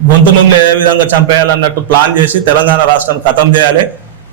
గొంతు నుండి ఏ విధంగా చంపేయాలన్నట్టు ప్లాన్ చేసి తెలంగాణ రాష్ట్రాన్ని ఖతం చేయాలి,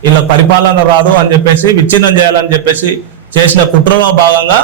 ఇలా పరిపాలన రాదు అని చెప్పేసి విచ్ఛిన్నం చేయాలని చెప్పేసి చేసిన కుట్రలో భాగంగా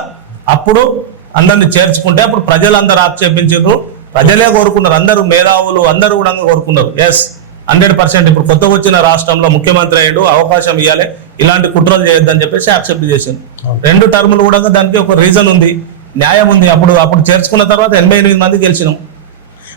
అప్పుడు అందరిని చేర్చుకుంటే అప్పుడు ప్రజలందరూ ఆక్షేపించారు. ప్రజలే కోరుకున్నారు, అందరూ మేధావులు అందరూ కూడా కోరుకున్నారు. ఎస్ 100% ఇప్పుడు కొత్తగా వచ్చిన రాష్ట్రంలో ముఖ్యమంత్రి అయ్యాడు, అవకాశం ఇవ్వాలి, ఇలాంటి కుట్రలు చేయొద్దని చెప్పేసి యాక్సెప్ట్ చేసింది. 2 టర్ములు కూడా దానికి ఒక రీజన్ ఉంది, న్యాయం ఉంది. అప్పుడు చేర్చుకున్న తర్వాత 88 మంది గెలిచినాం.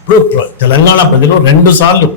ఇప్పుడు తెలంగాణ ప్రజలు 2 సార్లు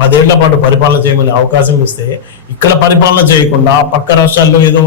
10 ఏళ్ల పాటు పరిపాలన చేయమని అవకాశం ఇస్తే ఇక్కడ పరిపాలన చేయకుండా పక్క రాష్ట్రాల్లో ఏదో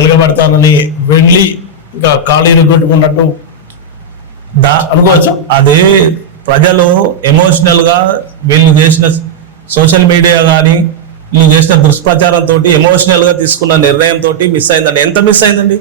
ఎలగబడతానని వెళ్ళి ఇంకా ఖాళీలు కొట్టుకున్నట్టు అనుకోవచ్చు. అదే ప్రజలు ఎమోషనల్ గా వీళ్ళు చేసిన సోషల్ మీడియా కానీ వీళ్ళు చేసిన దుష్ప్రచారంతో ఎమోషనల్ గా తీసుకున్న నిర్ణయం తోటి మిస్ అయిందండి. ఎంత మిస్ అయిందండి?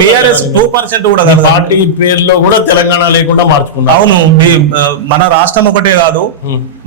బీఆర్ఎస్ 2% కూడా కాదు, పార్టీ పేరులో కూడా తెలంగాణ లేకుండా మార్చుకున్నారు. అవును, మన రాష్ట్రం ఒకటే కాదు,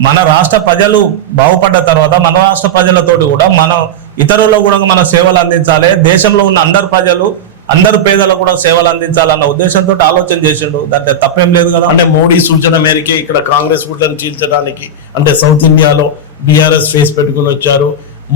మన రాష్ట్ర ప్రజలు బాగుపడ్డ తర్వాత మన రాష్ట్ర ప్రజలతోటి కూడా మనం ఇతరుల్లో కూడా మన సేవలు అందించాలి, దేశంలో ఉన్న అందరు ప్రజలు అందరు పేదలకు కూడా సేవలు అందించాలన్న ఉద్దేశంతో ఆలోచన చేసిండు. దాంట్లో తప్పేం లేదు కదా. అంటే మోడీ సూచన మేరకే ఇక్కడ కాంగ్రెస్ గుట్లను చీల్చడానికి, అంటే సౌత్ ఇండియాలో బీఆర్ఎస్ ఫేస్ పెట్టుకుని వచ్చారు,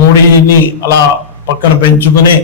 మోడీని అలా పక్కన పెంచుకుని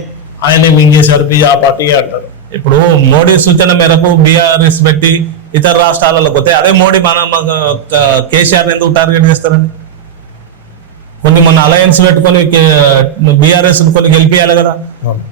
ఆయనే మింగేశారు ఆ పార్టీ అంటారు. ఇప్పుడు మోడీ సూచన మేరకు బీఆర్ఎస్ పెట్టి ఇతర రాష్ట్రాలలో పోతే అదే మోడీ మన కేసీఆర్ ఎందుకు టార్గెట్ చేస్తారండి? కొన్ని మొన్న అలయన్స్ పెట్టుకొని బీఆర్ఎస్ కొన్ని గెలిపియాలి కదా.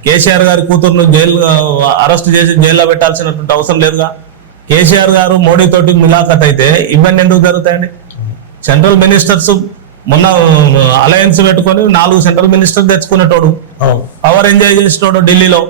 కేసీఆర్ గారి కూతురును అరెస్ట్ చేసి జైల్లో పెట్టాల్సినటువంటి అవసరం లేదుగా. కేసీఆర్ గారు మోడీ తోటి ములాఖత్ అయితే ఇవన్నీ ఎందుకు జరుగుతాయండి? సెంట్రల్ మినిస్టర్స్ మొన్న అలయన్స్ పెట్టుకొని 4 సెంట్రల్ మినిస్టర్ తెచ్చుకునేటోడు, పవర్ ఎంజాయ్ చేసేటోడు, ఢిల్లీలో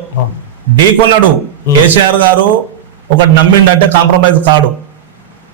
ఢీకొన్నాడు. కేసీఆర్ గారు ఒకటి నమ్మిండంటే కాంప్రమైజ్ కాడు.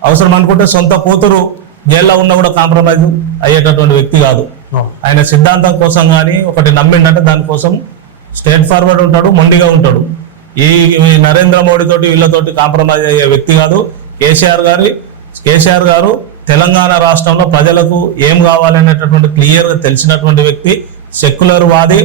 అవసరం అనుకుంటే సొంత కూతురు జైల్లో ఉన్నా కూడా కాంప్రమైజ్ అయ్యేటటువంటి వ్యక్తి కాదు. ఆయన సిద్ధాంతం కోసం కానీ ఒకటి నమ్మిండంటే దానికోసం స్ట్రేట్ ఫార్వర్డ్ ఉంటాడు, మొండిగా ఉంటాడు. ఈ నరేంద్ర మోడీ తోటి వీళ్ళతోటి కాంప్రమైజ్ అయ్యే వ్యక్తి కాదు కేసీఆర్ గారు. తెలంగాణ రాష్ట్రంలో ప్రజలకు ఏం కావాలనేటటువంటి క్లియర్గా తెలిసినటువంటి వ్యక్తి, సెక్యులర్ వాది.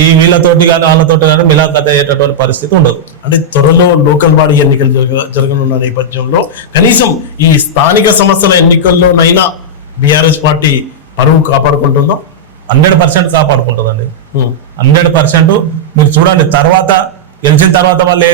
ఈ వీళ్ళతోటి కానీ వాళ్ళతోటి కానీ మిలాఖత్ అయ్యేటటువంటి పరిస్థితి ఉండదు. అంటే త్వరలో లోకల్ బాడీ ఎన్నికలు జరగనున్న నేపథ్యంలో కనీసం ఈ స్థానిక సంస్థల ఎన్నికల్లోనైనా బీఆర్ఎస్ పార్టీ పరువు కాపాడుకుంటుందో? 100% కాపాడుకుంటుందండి. 100%. మీరు చూడండి, గెలిచిన తర్వాత వాళ్ళు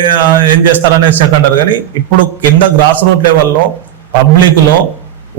ఏం చేస్తారనేది సెకండరీ, కానీ ఇప్పుడు కింద గ్రాస్ రూట్ లెవెల్లో పబ్లిక్ లో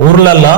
ఊర్లల్లో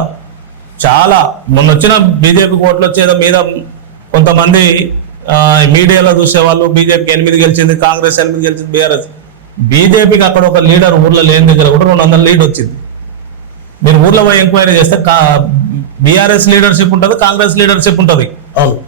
చాలా మొన్న వచ్చిన బీజేపీ ఓట్లు వచ్చేదో మీద కొంతమంది మీడియాలో చూసేవాళ్ళు బీజేపీకి 8 గెలిచింది, కాంగ్రెస్ 8 గెలిచింది, బీజేపీకి అక్కడ ఒక లీడర్ ఊర్లో లేని దగ్గర కూడా 200 లీడ్ వచ్చింది. మీరు ఊర్లో పోయి ఎంక్వైరీ చేస్తే బీఆర్ఎస్ లీడర్షిప్ ఉంటుంది, కాంగ్రెస్ లీడర్షిప్ ఉంటుంది.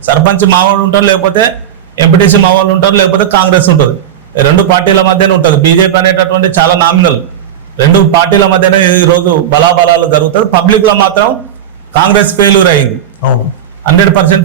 సర్పంచ్ మావాళ్ళు ఉంటారు, లేకపోతే ఎంపీటీసీ మావాళ్ళు ఉంటారు, లేకపోతే కాంగ్రెస్ ఉంటుంది. 2 పార్టీల మధ్యనే ఉంటుంది. బీజేపీ అనేటటువంటి చాలా నామినల్. 2 పార్టీల మధ్యనే ఈ రోజు బలాబలాలు జరుగుతుంది. పబ్లిక్ లో మాత్రం కాంగ్రెస్ ఫెయిల్యూర్ అయింది. 100%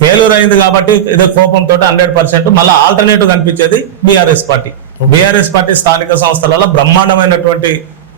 ఫెయిల్యూర్ అయింది కాబట్టి ఇదే కోపంతో 100% మళ్ళీ ఆల్టర్నేటివ్ కనిపించేది బీఆర్ఎస్ పార్టీ. బీఆర్ఎస్ పార్టీ స్థానిక సంస్థలలో బ్రహ్మాండమైనటువంటి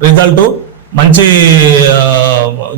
రిజల్ట్, మంచి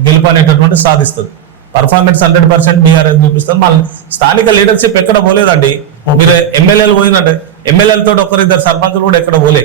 గెలుపు అనేటటువంటి సాధిస్తుంది. పర్ఫార్మెన్స్ 100% బీఆర్ఎస్ చూపిస్తుంది. మళ్ళీ స్థానిక లీడర్షిప్ ఎక్కడ పోలేదండి. మీరు ఎమ్మెల్యేలు పోయిందంటే ఎమ్మెల్యేలతో 1-2 సర్పంచులు కూడా ఎక్కడ పోలే.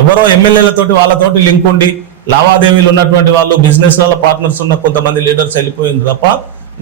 ఎవరో ఎమ్మెల్యేలతోటి వాళ్ళతోటి లింక్ ఉండి లావాదేవీలు ఉన్నటువంటి వాళ్ళు, బిజినెస్ లలో పార్ట్నర్స్ ఉన్న కొంతమంది లీడర్స్ వెళ్ళిపోయింది తప్ప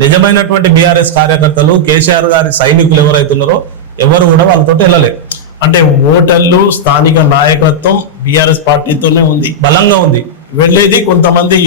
నిజమైనటువంటి బీఆర్ఎస్ కార్యకర్తలు, కేసీఆర్ గారి సైనికులు ఎవరైతే ఉన్నారో ఎవరు కూడా వాళ్ళతోటి వెళ్ళలేదు. అంటే ఓటర్లు, స్థానిక నాయకత్వం బీఆర్ఎస్ పార్టీతోనే ఉంది, బలంగా ఉంది. వెళ్ళేది కొంతమంది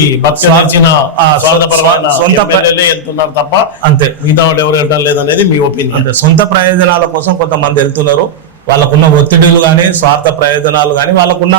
సొంత వెళ్తున్నారు తప్ప అంతే, మిగతా వాళ్ళు ఎవరు వెళ్ళడం లేదనేది మీ ఒపీనియన్. అంటే సొంత ప్రయోజనాల కోసం కొంతమంది వెళ్తున్నారు. వాళ్ళకున్న ఒత్తిడిలు కానీ, స్వార్థ ప్రయోజనాలు కానీ, వాళ్ళకున్న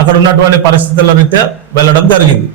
అక్కడ ఉన్నటువంటి పరిస్థితుల రీత్యా వెళ్ళడం జరిగింది.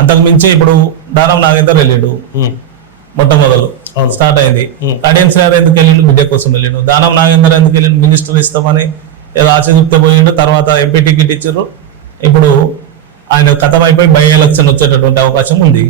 అంతకు మించి ఇప్పుడు దానం నాగేందర్ వెళ్ళిండు, మొట్టమొదలు స్టార్ట్ అయింది. కడియం సార్ ఎందుకు వెళ్ళిండు? బిడ్డ కోసం వెళ్ళిండు. దానం నాగేందర్ ఎందుకు వెళ్ళిండు? మినిస్టర్ ఇస్తామని ఏదో ఆశ చూపితే పోయిండు. తర్వాత ఎంపీ టికెట్ ఇచ్చారు. ఇప్పుడు ఆయన కథం అయిపోయి బై ఎలక్షన్ వచ్చేటటువంటి అవకాశం ఉంది.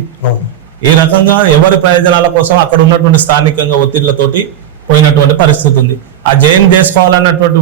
ఈ రకంగా ఎవరి ప్రయోజనాల కోసం అక్కడ ఉన్నటువంటి స్థానికంగా ఒత్తిళ్లతోటి పోయినటువంటి పరిస్థితి ఉంది. ఆ జైన్ చేసుకోవాలన్నటువంటి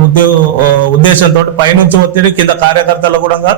ఉద్దేశంతో పైనుంచి ఒత్తిడి, కింద కార్యకర్తలు కూడా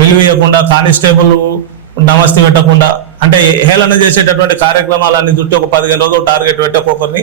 విలువేయకుండా, కానిస్టేబుల్ నమస్తే పెట్టకుండా, అంటే హేళన చేసేటటువంటి కార్యక్రమాలన్నీ చుట్టి ఒక 15 రోజులు టార్గెట్ పెట్టి ఒక్కొక్కరిని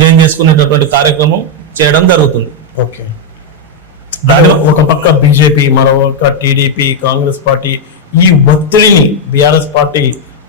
జైన్ చేసుకునేటటువంటి కార్యక్రమం చేయడం జరుగుతుంది. ఓకే, ఒక పక్క బీజేపీ, మరొక టీడీపీ, కాంగ్రెస్ పార్టీ ఈ ఒత్తిడిని బీఆర్ఎస్ పార్టీ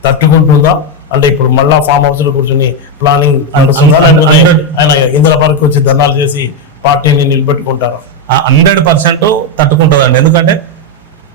తట్టుకుంటుందా? అంటే ఇప్పుడు మళ్ళా ఫామ్ హౌస్ లో కూర్చొని ప్లానింగ్ ఆయన ఇందిరా పార్క్ వచ్చి ధర్నాలు చేసి పార్టీని నిలబెట్టుకుంటారు? 100% తట్టుకుంటుందండి. ఎందుకంటే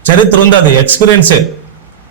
చరిత్ర ఉంది, అది ఎక్స్పీరియన్సే.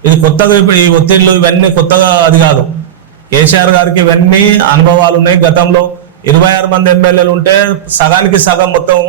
ఇది కొత్తగా ఇప్పుడు ఈ ఒత్తిళ్లు ఇవన్నీ కొత్తగా అది కాదు. కేసీఆర్ గారికి ఇవన్నీ అనుభవాలు ఉన్నాయి. గతంలో 26 మంది ఎమ్మెల్యేలు ఉంటే సగానికి సగం మొత్తం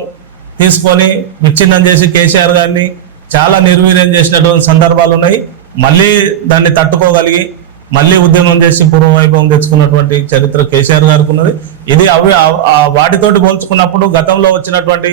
తీసుకొని విచ్ఛిన్నం చేసి కేసీఆర్ గారిని చాలా నిర్వీర్యం చేసినటువంటి సందర్భాలు ఉన్నాయి. మళ్ళీ దాన్ని తట్టుకోగలిగి మళ్ళీ ఉద్యమం చేసి పూర్వవైభవం తెచ్చుకున్నటువంటి చరిత్ర కేసీఆర్ గారికి ఉన్నది. ఇది వాటితోటి పోల్చుకున్నప్పుడు, గతంలో వచ్చినటువంటి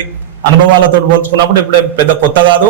అనుభవాలతో పోల్చుకున్నప్పుడు ఇప్పుడు పెద్ద కొత్త కాదు,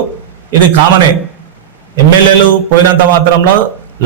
ఇది కామనే. ఎమ్మెల్యేలు పోయినంత మాత్రంలో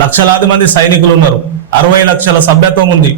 లక్షలాది మంది సైనికులు ఉన్నారు, 60 లక్షల సభ్యత్వం ఉంది,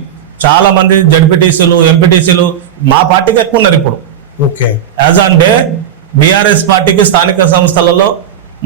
చాలా మంది జడ్పీటీసీలు, ఎంపీటీసీలు మా పార్టీకి ఎక్కువ ఉన్నారు ఇప్పుడు. ఓకే, యాజ్ అంటే బీఆర్ఎస్ పార్టీకి స్థానిక సంస్థలలో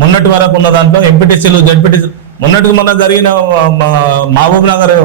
మొన్నటి వరకు ఉన్న దాంట్లో ఎంపీటీసీలు, జడ్పీటీసీలు, మొన్న జరిగిన మహబూబ్ నగర్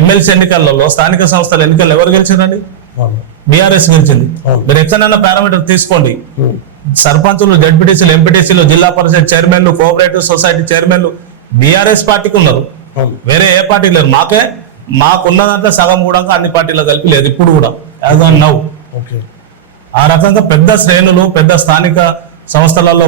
ఎమ్మెల్సీ ఎన్నికలలో, స్థానిక సంస్థల ఎన్నికల్లో ఎవరు గెలిచారండి? బీఆర్ఎస్ గెలిచింది. మీరు ఎక్కడైనా పారామీటర్ తీసుకోండి, సర్పంచులు, జడ్పీటీసీలు, ఎంపీటీసీలు, జిల్లా పరిషత్ చైర్మన్లు, కోఆపరేటివ్ సొసైటీ చైర్మన్లు బీఆర్ఎస్ పార్టీకి ఉన్నారు, వేరే ఏ పార్టీ లేరు. మాకున్న దాంట్లో సగం కూడా అన్ని పార్టీలో కలిపి లేదు ఇప్పుడు కూడా, యాజ్ ఆన్ నౌ. ఆ రకంగా పెద్ద శ్రేణులు, పెద్ద స్థానిక సంస్థలలో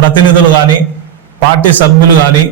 ప్రతినిధులు కానీ, పార్టీ సభ్యులు కానీ,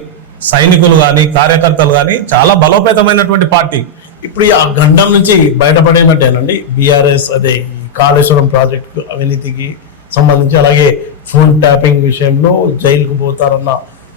సైనికులు కానీ, కార్యకర్తలు కానీ చాలా బలోపేతమైనటువంటి పార్టీ. ఇప్పుడు ఆ గండం నుంచి బయటపడేనట్టేనండి బీఆర్ఎస్, అదే ఈ కాళేశ్వరం ప్రాజెక్టు అవినీతికి సంబంధించి, అలాగే ఫోన్ ట్యాపింగ్ విషయంలో జైలుకు పోతారన్న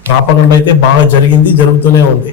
ప్రాపగండ అయితే బాగా జరుగుతూనే ఉంది.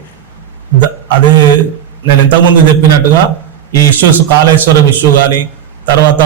అదే నేను ఇంతకుముందు చెప్పినట్టుగా ఈ ఇష్యూస్, కాళేశ్వరం ఇష్యూ కానీ, తర్వాత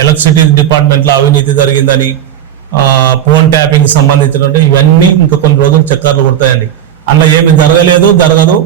ఎలక్ట్రిసిటీ డిపార్ట్మెంట్లో అవినీతి జరిగిందని, ఫోన్ ట్యాపింగ్ సంబంధించినట్టు ఇవన్నీ ఇంకా కొన్ని రోజులు చక్కర్లు కొడతాయండి. అందులో ఏమి జరగదు,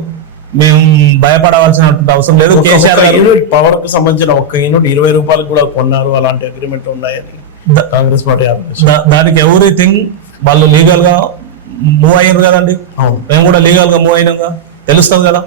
మేము భయపడవలసినటువంటి అవసరం లేదు. కేసీఆర్ యూనిట్ పవర్ కు సంబంధించిన ఒక్క యూనిట్ 20 రూపాయలకు కూడా కొన్నారు, అలాంటి అగ్రిమెంట్ ఉన్నాయని కాంగ్రెస్ పార్టీ దానికి ఎవ్రీథింగ్ వాళ్ళు లీగల్ గా మూవ్ అయ్యారు కదండి. మేము కూడా లీగల్ గా మూవ్ అయినాగా తెలుస్తుంది కదా.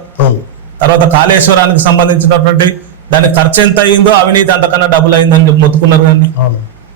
తర్వాత కాళేశ్వరానికి సంబంధించినటువంటి దాని ఖర్చు ఎంత అయిందో, అవినీతి అంతకన్నా డబుల్ అయిందని మొత్తుకున్నారు కానీ,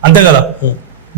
అంతే కదా.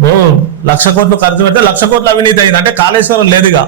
1,00,000 కోట్లు ఖర్చు పెడితే 1,00,000 కోట్లు అవినీతి అయింది అంటే కాళేశ్వరం లేదుగా,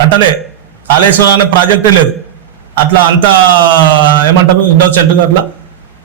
కట్టలే, కాళేశ్వరం అనే ప్రాజెక్టే లేదు. అట్లా అంత ఏమంటారు ఇన్నోసెంట్ గా అట్లా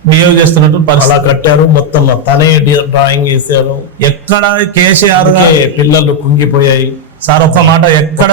బిహేవ్ చేస్తున్నట్టు అలా కట్టారు. మొత్తం తనే డ్రాయింగ్ వేసారు. ఎక్కడ కేసీఆర్ పిల్లలు కుంగిపోయాయి సార్, ఒక్క మాట, ఎక్కడ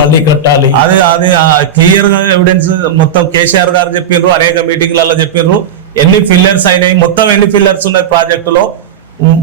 మళ్ళీ కట్టాలి, అది క్లియర్ గా ఎవిడెన్స్ మొత్తం కేసీఆర్ గారు చెప్పిర్రు, అనేక మీటింగ్లలో చెప్పిర్రు. ఎన్ని ఫిల్లర్స్ అయినాయి, మొత్తం ఎన్ని ఫిల్లర్స్ ఉన్నాయి ప్రాజెక్టులో,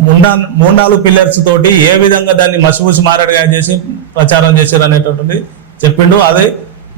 3-4 పిల్లర్స్ తోటి ఏ విధంగా దాన్ని మసిమూసి మారడిగా చేసి ప్రచారం చేశారు అనేటటువంటి చెప్పిండు. అదే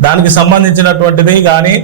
దానికి సంబంధించినటువంటిది కానీ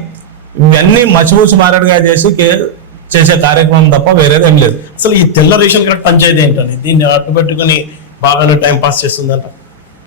ఇవన్నీ మసిమూసి మారడిగా చేసే కార్యక్రమం తప్ప వేరేది ఏం లేదు. అసలు ఈ తెల్ల రేషన్ కార్డు పంచాయతీ ఏంటండి? దీన్ని అడ్డు పెట్టుకుని బాగానే టైం పాస్ చేస్తుందంట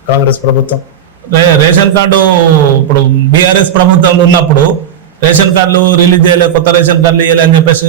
కాంగ్రెస్ ప్రభుత్వం. రేషన్ కార్డు ఇప్పుడు బీఆర్ఎస్ ప్రభుత్వం ఉన్నప్పుడు రేషన్ కార్డులు రిలీజ్ చేయలే, కొత్త రేషన్ కార్డులు ఇవ్వలే అని చెప్పేసి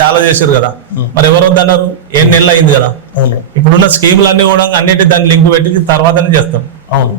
చాలా చేశారు కదా. మరి ఎవరు వద్దన్నారు? 7 నెలలు అయింది కదా. అవును, ఇప్పుడున్న స్కీములు అన్ని కూడా అన్నిటి దాన్ని లింక్ పెట్టి తర్వాతనే చేస్తాం. అవును,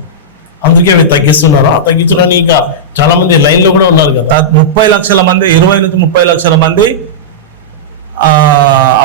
అందుకే అవి తగ్గిస్తున్నారు. ఆ తగ్గించడానికి ఇంకా చాలా మంది లైన్ లో కూడా ఉన్నారు కదా. 30 లక్షల మంది, 20 నుంచి 30 లక్షల మంది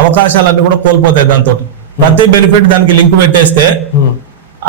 అవకాశాలన్నీ కూడా కోల్పోతాయి. దాంతో ప్రతి బెనిఫిట్ దానికి లింక్ పెట్టేస్తే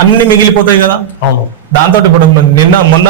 అన్ని మిగిలిపోతాయి కదా. అవును, దాంతో ఇప్పుడు మొన్న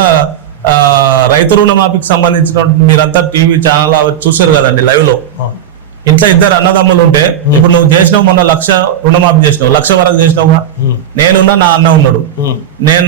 రైతు రుణమాఫీకి సంబంధించినటువంటి మీరంతా టీవీ ఛానల్ చూసారు కదండి లైవ్ లో. ఇంట్లో 2 అన్నదమ్ములు ఉంటే ఇప్పుడు నువ్వు చేసినావు, మొన్న 1,00,000 రుణమాఫీ చేసినావు, 1,00,000 వరకు చేసినావుగా. నేనున్నా, నా అన్న ఉన్నాడు,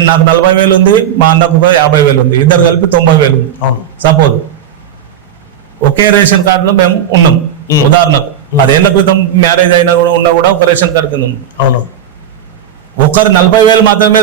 నాకు 40,000 ఉంది, మా అన్నకు 50,000 ఉంది, ఇద్దరు కలిపి 90,000 ఉంది. సపోజ్ ఒకే రేషన్ కార్డులో మేము ఉన్నాం, ఉదాహరణకు 10 ఏళ్ల క్రితం మ్యారేజ్ అయినా కూడా ఉన్నా కూడా ఒక రేషన్ కార్డు కింద ఉంది. అవును, ఒకరు 40,000 మాత్రమే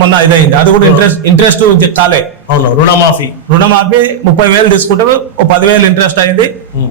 మొన్న ఇదైంది, అది కూడా ఇంట్రెస్ట్ కాలే. అవును, రుణమాఫీ 30,000 తీసుకుంటే 10,000 ఇంట్రెస్ట్ అయింది,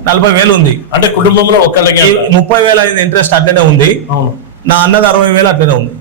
40,000 ఉంది. అంటే కుటుంబంలో ఒక్కళ్ళకి 30,000 అయింది ఇంట్రెస్ట్ అట్లనే ఉంది. అవును, నా అన్నది 60,000 అట్లనే ఉంది.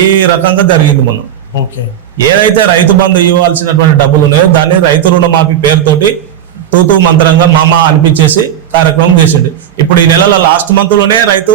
ఈ రకంగా జరిగింది మొన్న. ఓకే, ఏదైతే రైతు బంధు ఇవ్వాల్సినటువంటి డబ్బులు ఉన్నాయో దాన్ని రైతు రుణమాఫీ పేరుతోటి తూతూ మంత్రంగా మామ అనిపించేసి కార్యక్రమం చేసిండు. ఇప్పుడు ఈ నెలల లాస్ట్ మంత్ లోనే రైతు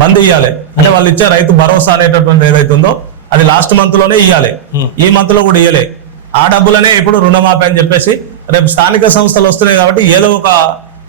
బంద్ ఇవ్వాలి అంటే వాళ్ళు ఇచ్చే రైతు భరోసా అనేటటువంటి ఏదైతే ఉందో అది లాస్ట్ మంత్ లోనే ఇవ్వాలి. ఈ మంత్ లో కూడా ఇవ్వలే. ఆ డబ్బులనే ఇప్పుడు రుణమాఫీ అని చెప్పేసి రేపు స్థానిక సంస్థలు వస్తున్నాయి కాబట్టి ఏదో ఒక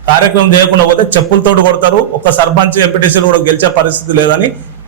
కార్యక్రమం చేయకుండా పోతే చెప్పులతోటి కొడతారు. ఒక సర్పంచ్, ఎంపీటీసీలు కూడా గెలిచే పరిస్థితి లేదని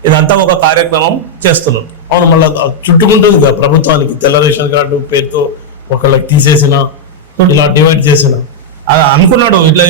ఇదంతా ఒక కార్యక్రమం చేస్తున్నాం. అవును, మళ్ళీ చుట్టుకుంటుంది కదా ప్రభుత్వానికి. తెల్ల రేషన్ కార్డు పేరుతో ఒకళ్ళకి తీసేసిన, ఇలా డివైడ్ చేసిన, అది అనుకున్నాడు ఇట్లా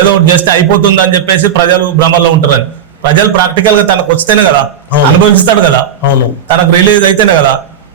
ఏదో ఒకటి చేస్తే అయిపోతుంది అని చెప్పేసి ప్రజలు భ్రమలో ఉంటారని. ప్రజలు ప్రాక్టికల్ గా తనకు వస్తేనే కదా అనుభవిస్తాడు కదా. అవును, తనకు రిలీజ్ అయితేనే కదా.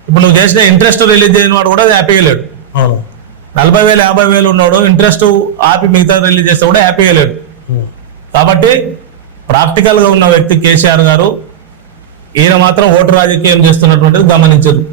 ఇప్పుడు నువ్వు చేసిన ఇంట్రెస్ట్ రిలీజ్ చేయని వాడు కూడా హ్యాపీగా లేడు. అవును, 40,000 50,000 ఉన్నాడు, ఇంట్రెస్ట్ ఆపి మిగతా రిలీజ్ చేస్తే కూడా హ్యాపీగా లేడు. కాబట్టి ప్రాక్టికల్ గా ఉన్న వ్యక్తి కేసీఆర్ గారు, ఈయన మాత్రం ఓటు రాజకీయం చేస్తున్నటువంటిది గమనించరు.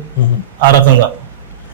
ఆ రకంగా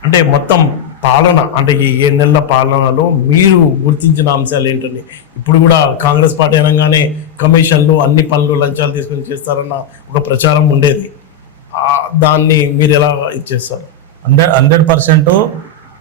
అంటే మొత్తం పాలన, అంటే ఈ 7 నెలల పాలనలో మీరు గుర్తించిన అంశాలు ఏంటండి? ఇప్పుడు కూడా కాంగ్రెస్ పార్టీ అనగానే కమిషన్లు, అన్ని పనులు లంచాలు తీసుకొని చేస్తారన్న ఒక ప్రచారం ఉండేది. దాన్ని మీరు ఎలా ఇచ్చేస్తారు? 100%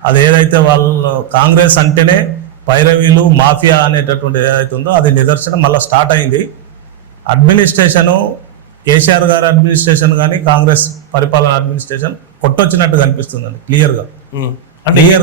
అది ఏదైతే వాళ్ళు కాంగ్రెస్ అంటేనే పైరవీలు, మాఫియా అనేటటువంటి ఏదైతే ఉందో అది నిదర్శనం మళ్ళీ స్టార్ట్ అయింది. అడ్మినిస్ట్రేషను, కేసీఆర్ గారి అడ్మినిస్ట్రేషన్ కానీ కాంగ్రెస్ పరిపాలన అడ్మినిస్ట్రేషన్ కొట్టొచ్చినట్టు కనిపిస్తుందండి క్లియర్గా.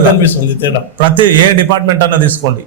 కనిపిస్తుంది తేడా. ప్రతి ఏ డిపార్ట్మెంట్ అన్నా తీసుకోండి,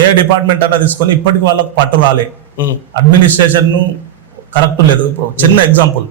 ఏ డిపార్ట్మెంట్ అన్నా తీసుకొని ఇప్పటికి వాళ్ళకు పట్టు రాలే. అడ్మినిస్ట్రేషన్ కరెక్ట్ లేదు. ఇప్పుడు చిన్న ఎగ్జాంపుల్,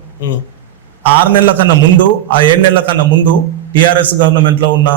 6 నెలల కన్నా ముందు, ఆ 7 నెలల కన్నా ముందు టిఆర్ఎస్ గవర్నమెంట్ లో ఉన్న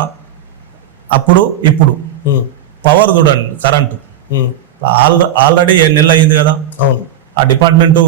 అప్పుడు ఇప్పుడు పవర్ చూడండి, కరెంటు ఆల్రెడీ 7 నెలలు అయింది కదా, అవును. ఆ డిపార్ట్మెంటు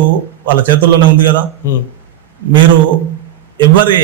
వాళ్ళ చేతుల్లోనే ఉంది కదా. మీరు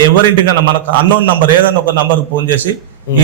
ఎవరింటికన్నా మనకు అన్నోన్ నంబర్ ఏదైనా ఒక నంబర్కి ఫోన్ చేసి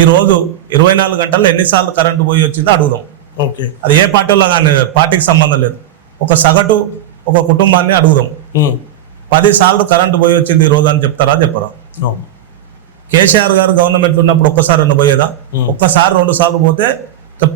ఈ రోజు 24 గంటల్లో ఎన్నిసార్లు కరెంటు పోయి వచ్చిందో అడుగుదాం. ఓకే, అది ఏ పార్టీలో కానీ పార్టీకి సంబంధం లేదు, ఒక సగటు ఒక కుటుంబాన్ని అడుగుదాం. 10 సార్లు కరెంటు పోయి వచ్చింది ఈ రోజు అని చెప్తారా చెప్పరా? కేసీఆర్ గారు గవర్నమెంట్ ఉన్నప్పుడు ఒక్కసారి అన్న పోయేదా? ఒక్కసారి 2 సార్లు పోతే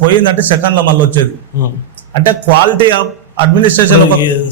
పోయిందంటే సెకండ్లో మళ్ళీ వచ్చేది. అంటే క్వాలిటీ ఆఫ్ అడ్మినిస్ట్రేషన్.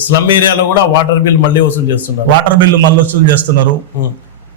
స్లమ్ ఏరియాలో కూడా వాటర్ బిల్ మళ్ళీ వసూలు చేస్తున్నారు, వాటర్ బిల్లు మళ్ళీ వసూలు చేస్తున్నారు,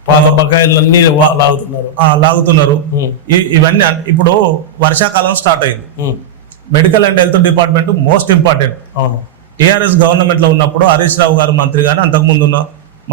పాత బకాయిలన్నీ లాగుతున్నారు. ఇవన్నీ ఇప్పుడు వర్షాకాలం స్టార్ట్ అయింది. Medical and health department most important. అవును. టీఆర్ఎస్ గవర్నమెంట్ లో ఉన్నప్పుడు హరీష్ రావు గారు మంత్రి కానీ అంతకుముందు ఉన్న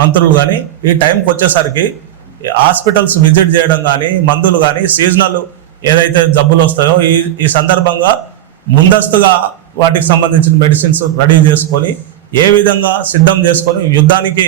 మంత్రులు కానీ ఈ టైంకి వచ్చేసరికి హాస్పిటల్స్ విజిట్ చేయడం కానీ, మందులు కానీ, సీజనల్ ఏదైతే జబ్బులు వస్తాయో ఈ సందర్భంగా ముందస్తుగా వాటికి సంబంధించిన మెడిసిన్స్ రెడీ చేసుకొని ఏ విధంగా సిద్ధం చేసుకొని యుద్ధానికి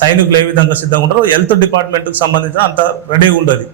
సైనికులు ఏ విధంగా సిద్ధంగా ఉంటారో హెల్త్ డిపార్ట్మెంట్కి సంబంధించిన అంత రెడీగా ఉంటుంది.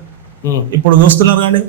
ఇప్పుడు చూస్తున్నారు కానీ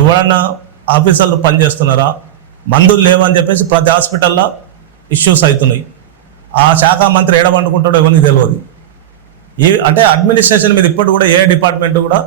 ఎవరన్నా ఆఫీసర్లు పనిచేస్తున్నారా? మందులు లేవని చెప్పేసి ప్రతి హాస్పిటల్లో ఇష్యూస్ అవుతున్నాయి. ఆ శాఖ మంత్రి ఏడవండుకుంటాడో ఎవరికి తెలియదు. అంటే అడ్మినిస్ట్రేషన్ మీద ఇప్పటి కూడా ఏ డిపార్ట్మెంట్ కూడా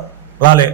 రాలే.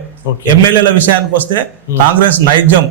ఎమ్మెల్యేల విషయానికి వస్తే కాంగ్రెస్ నైజం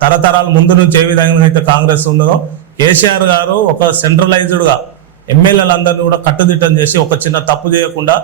తరతరాల ముందు నుంచి ఏ విధంగా అయితే కాంగ్రెస్ ఉందో, కేసీఆర్ గారు ఒక సెంట్రలైజ్డ్గా ఎమ్మెల్యేలందరినీ కూడా కట్టుదిట్టం చేసి ఒక చిన్న తప్పు చేయకుండా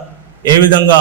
ఏ విధంగా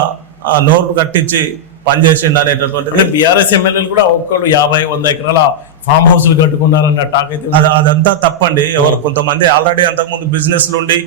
నోరు కట్టించి పనిచేసిండు అనేటటువంటిది. బీఆర్ఎస్ ఎమ్మెల్యేలు కూడా ఒక్కడు 50-100 ఎకరాల ఫామ్ హౌస్లు కట్టుకున్నారన్న టాక్ అయితే అదంతా తప్పండి. ఎవరు కొంతమంది ఆల్రెడీ అంతకుముందు బిజినెస్లు ఉండి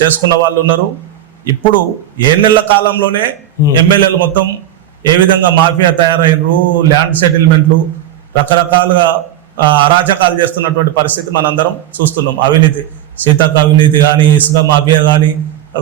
చేసుకున్న వాళ్ళు ఉన్నారు. ఇప్పుడు 7 నెలల కాలంలోనే ఎమ్మెల్యేలు మొత్తం ఏ విధంగా మాఫియా తయారైనరు, ల్యాండ్ సెటిల్మెంట్లు, రకరకాలుగా అరాచకాలు చేస్తున్నటువంటి పరిస్థితి మనందరం చూస్తున్నాం. అవినీతి, సీతక్క అవినీతి కానీ, ఇసుక మాఫియా కానీ,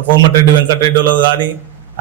కోమటిరెడ్డి వెంకటరెడ్డిలో కానీ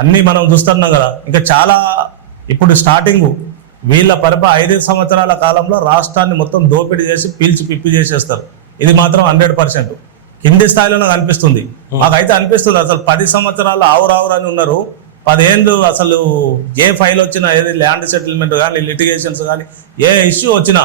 అన్నీ మనం చూస్తున్నాం కదా. ఇంకా చాలా ఇప్పుడు స్టార్టింగ్ వీళ్ళ 5 సంవత్సరాల కాలంలో రాష్ట్రాన్ని మొత్తం దోపిడీ చేసి పీల్చి పిప్పి చేసేస్తారు. ఇది మాత్రం 100% కింది స్థాయిలోనే అనిపిస్తుంది. మాకైతే అనిపిస్తుంది అసలు 10 సంవత్సరాలు ఆవురావురు అని ఉన్నారు. 10 ఏళ్ళు అసలు ఏ ఫైల్ వచ్చినా, ఏది ల్యాండ్ సెటిల్మెంట్ కానీ, లిటిగేషన్స్ కానీ, ఏ ఇష్యూ వచ్చినా,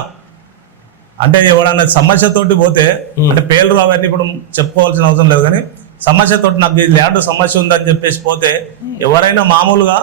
అంటే ఎవడన్నా సమస్యతోటి పోతే, అంటే పేర్లు అవన్నీ ఇప్పుడు చెప్పుకోవాల్సిన అవసరం లేదు కానీ సమస్యతోటి నాకు ఈ ల్యాండ్ సమస్య ఉందని చెప్పేసి పోతే ఎవరైనా మామూలుగా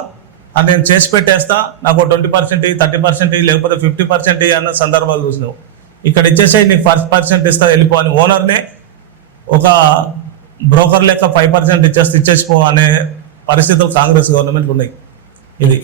అది నేను చేసి పెట్టేస్తా, నాకు 20% 30% లేకపోతే 50% అన్న సందర్భాలు చూసినావు. ఇక్కడ ఇచ్చేసే నీకు 1% ఇస్తా వెళ్ళిపో అని ఓనర్నే ఒక బ్రోకర్ లెక్క 5% ఇచ్చేసిపో అనే పరిస్థితులు కాంగ్రెస్ గవర్నమెంట్ ఉన్నాయి. ఇది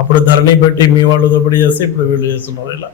అప్పుడు ధరణి పెట్టి మీ వాళ్ళు దోపిడీ చేస్తే ఇప్పుడు వీళ్ళు చేస్తున్నారు. ఇలా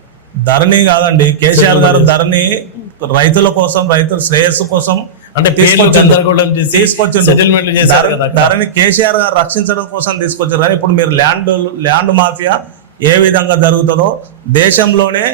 ధరణి కాదండి, కేసీఆర్ గారు ధరణి రైతుల కోసం, రైతుల శ్రేయస్సు కోసం అంటే ధరణి కేసీఆర్ గారు రక్షించడం కోసం తీసుకొచ్చారు. కానీ ఇప్పుడు మీరు ల్యాండ్ మాఫియా ఏ విధంగా జరుగుతుందో దేశంలోనే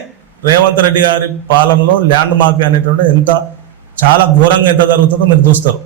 రేవంత్ రెడ్డి గారి పాలనలో ల్యాండ్ మాఫియా అనేటువంటి చాలా ఘోరంగా ఎంత జరుగుతుందో మీరు చూస్తారు.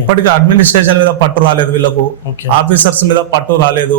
ఇప్పటికీ అడ్మినిస్ట్రేషన్ మీద పట్టు రాలేదు వీళ్ళకు, ఆఫీసర్స్ మీద పట్టు రాలేదు,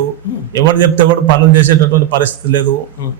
ఎవరు చెప్తే ఎవరు పనులు చేసేటటువంటి పరిస్థితి లేదు,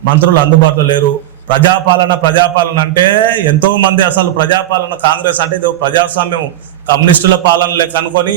మంత్రులు అందుబాటులో లేరు. ప్రజాపాలన అంటే ఎంతో మంది అసలు ప్రజాపాలన కాంగ్రెస్ అంటే ఇది ప్రజాస్వామ్యం కమ్యూనిస్టుల పాలన లెక్క అనుకొని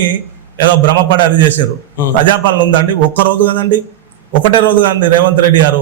ఏదో భ్రమపడి అది చేశారు. ప్రజాపాలన ఉందండి, ఒక్క రోజు కదండి, ఒకటే రోజు కదండి రేవంత్ రెడ్డి గారు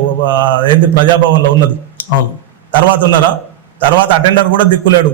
ఏంది ప్రజాభవన్లో ఉన్నది. అవును, తర్వాత ఉన్నారా? తర్వాత అటెండర్ కూడా దిక్కులేడు.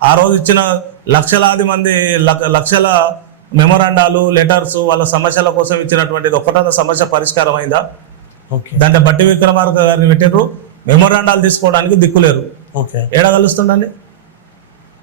ఆ రోజు ఇచ్చిన లక్షలాది మంది లక్షల మెమోరాండాలు, లెటర్స్ వాళ్ళ సమస్యల కోసం ఇచ్చినటువంటిది ఒక్కటన్నా సమస్య పరిష్కారం అయిందా? దాంట్లో బట్టి విక్రమార్క గారిని పెట్టినరు, మెమోరాండాలు తీసుకోవడానికి దిక్కులేరు. ఏడా కలుస్తుండండి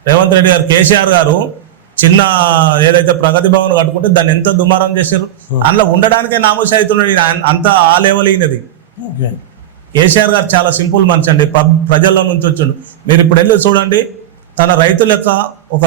రేవంత్ రెడ్డి గారు. కేసీఆర్ గారు చిన్న ఏదైతే ప్రగతి భవన్ కట్టుకుంటే దాన్ని ఎంత దుమారం చేశారు. అందులో ఉండడానికే నామోషి అవుతున్నాడు, అంత ఆ లెవెల్ అయినది. కేసీఆర్ గారు చాలా సింపుల్ మనిషి అండి, ప్రజల్లో నుంచి వచ్చిండు. మీరు ఇప్పుడు వెళ్ళి చూడండి, తన రైతు లెక్క ఒక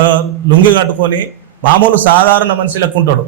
లుంగి కట్టుకొని మామూలు సాధారణ మనిషి లెక్క ఉంటాడు.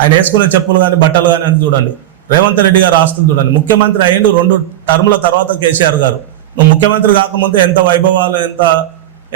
ఆయన వేసుకునే చెప్పులు కానీ, బట్టలు కానీ అని చూడండి. రేవంత్ రెడ్డి గారు ఆస్తులు చూడండి. ముఖ్యమంత్రి అయ్యిండు 2 టర్ముల తర్వాత కేసీఆర్ గారు. నువ్వు ముఖ్యమంత్రి కాకముందే ఎంత వైభవాలు,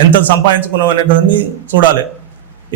ఎంత సంపాదించుకున్నావు అనేటివన్నీ చూడాలి.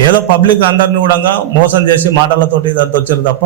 ఏదో పబ్లిక్ అందరినీ కూడా మోసం చేసి మాటలతోటి ఇదంతా వచ్చారు తప్ప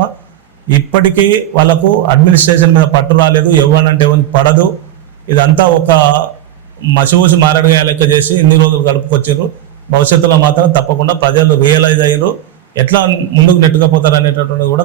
ఇప్పటికీ వాళ్ళకు అడ్మినిస్ట్రేషన్ మీద పట్టు రాలేదు. ఎవరినంటే ఎవరికి పడదు. ఇదంతా ఒక మసిమూసి మారడుగా లెక్క చేసి ఇన్ని రోజులు గడుపుకొచ్చారు. భవిష్యత్తులో మాత్రం తప్పకుండా ప్రజలు రియలైజ్ అయ్యారు, ఎట్లా ముందుకు నెట్టుకపోతారు అనేటటువంటిది కూడా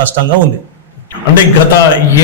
కష్టంగా ఉంది. అంటే గత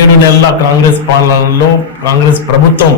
7 నెలల కాంగ్రెస్ పాలనలో కాంగ్రెస్ ప్రభుత్వం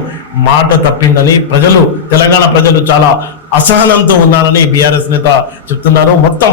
మాట తప్పిందని తెలంగాణ ప్రజలు చాలా అసహనంతో ఉన్నారని బీఆర్ఎస్ నేత చెప్తున్నారు. మొత్తం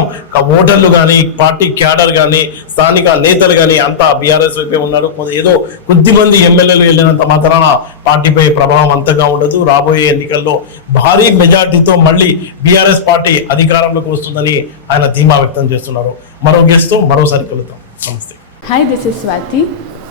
ఓటర్లు కానీ, పార్టీ క్యాడర్ కానీ, స్థానిక నేతలు కానీ అంతా బీఆర్ఎస్ వైపే ఉన్నారు. ఏదో కొద్దిమంది ఎమ్మెల్యేలు వెళ్ళినంత మాత్రాన పార్టీపై ప్రభావం అంతగా ఉండదు. రాబోయే ఎన్నికల్లో భారీ మెజార్టీతో మళ్ళీ బీఆర్ఎస్ పార్టీ అధికారంలోకి వస్తుందని ఆయన ధీమా వ్యక్తం చేస్తున్నారు. మరో గెస్ట్ తో మరోసారి కలుద్దాం. నమస్తే. Hi, this is Swathi.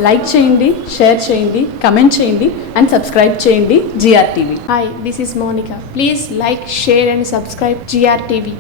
Like చేయండి, షేర్ చేయండి, కమెంట్ చేయండి అండ్ సబ్స్క్రైబ్ చేయండి GRTV. Hi, this is Monica. Please like, share and subscribe GRTV.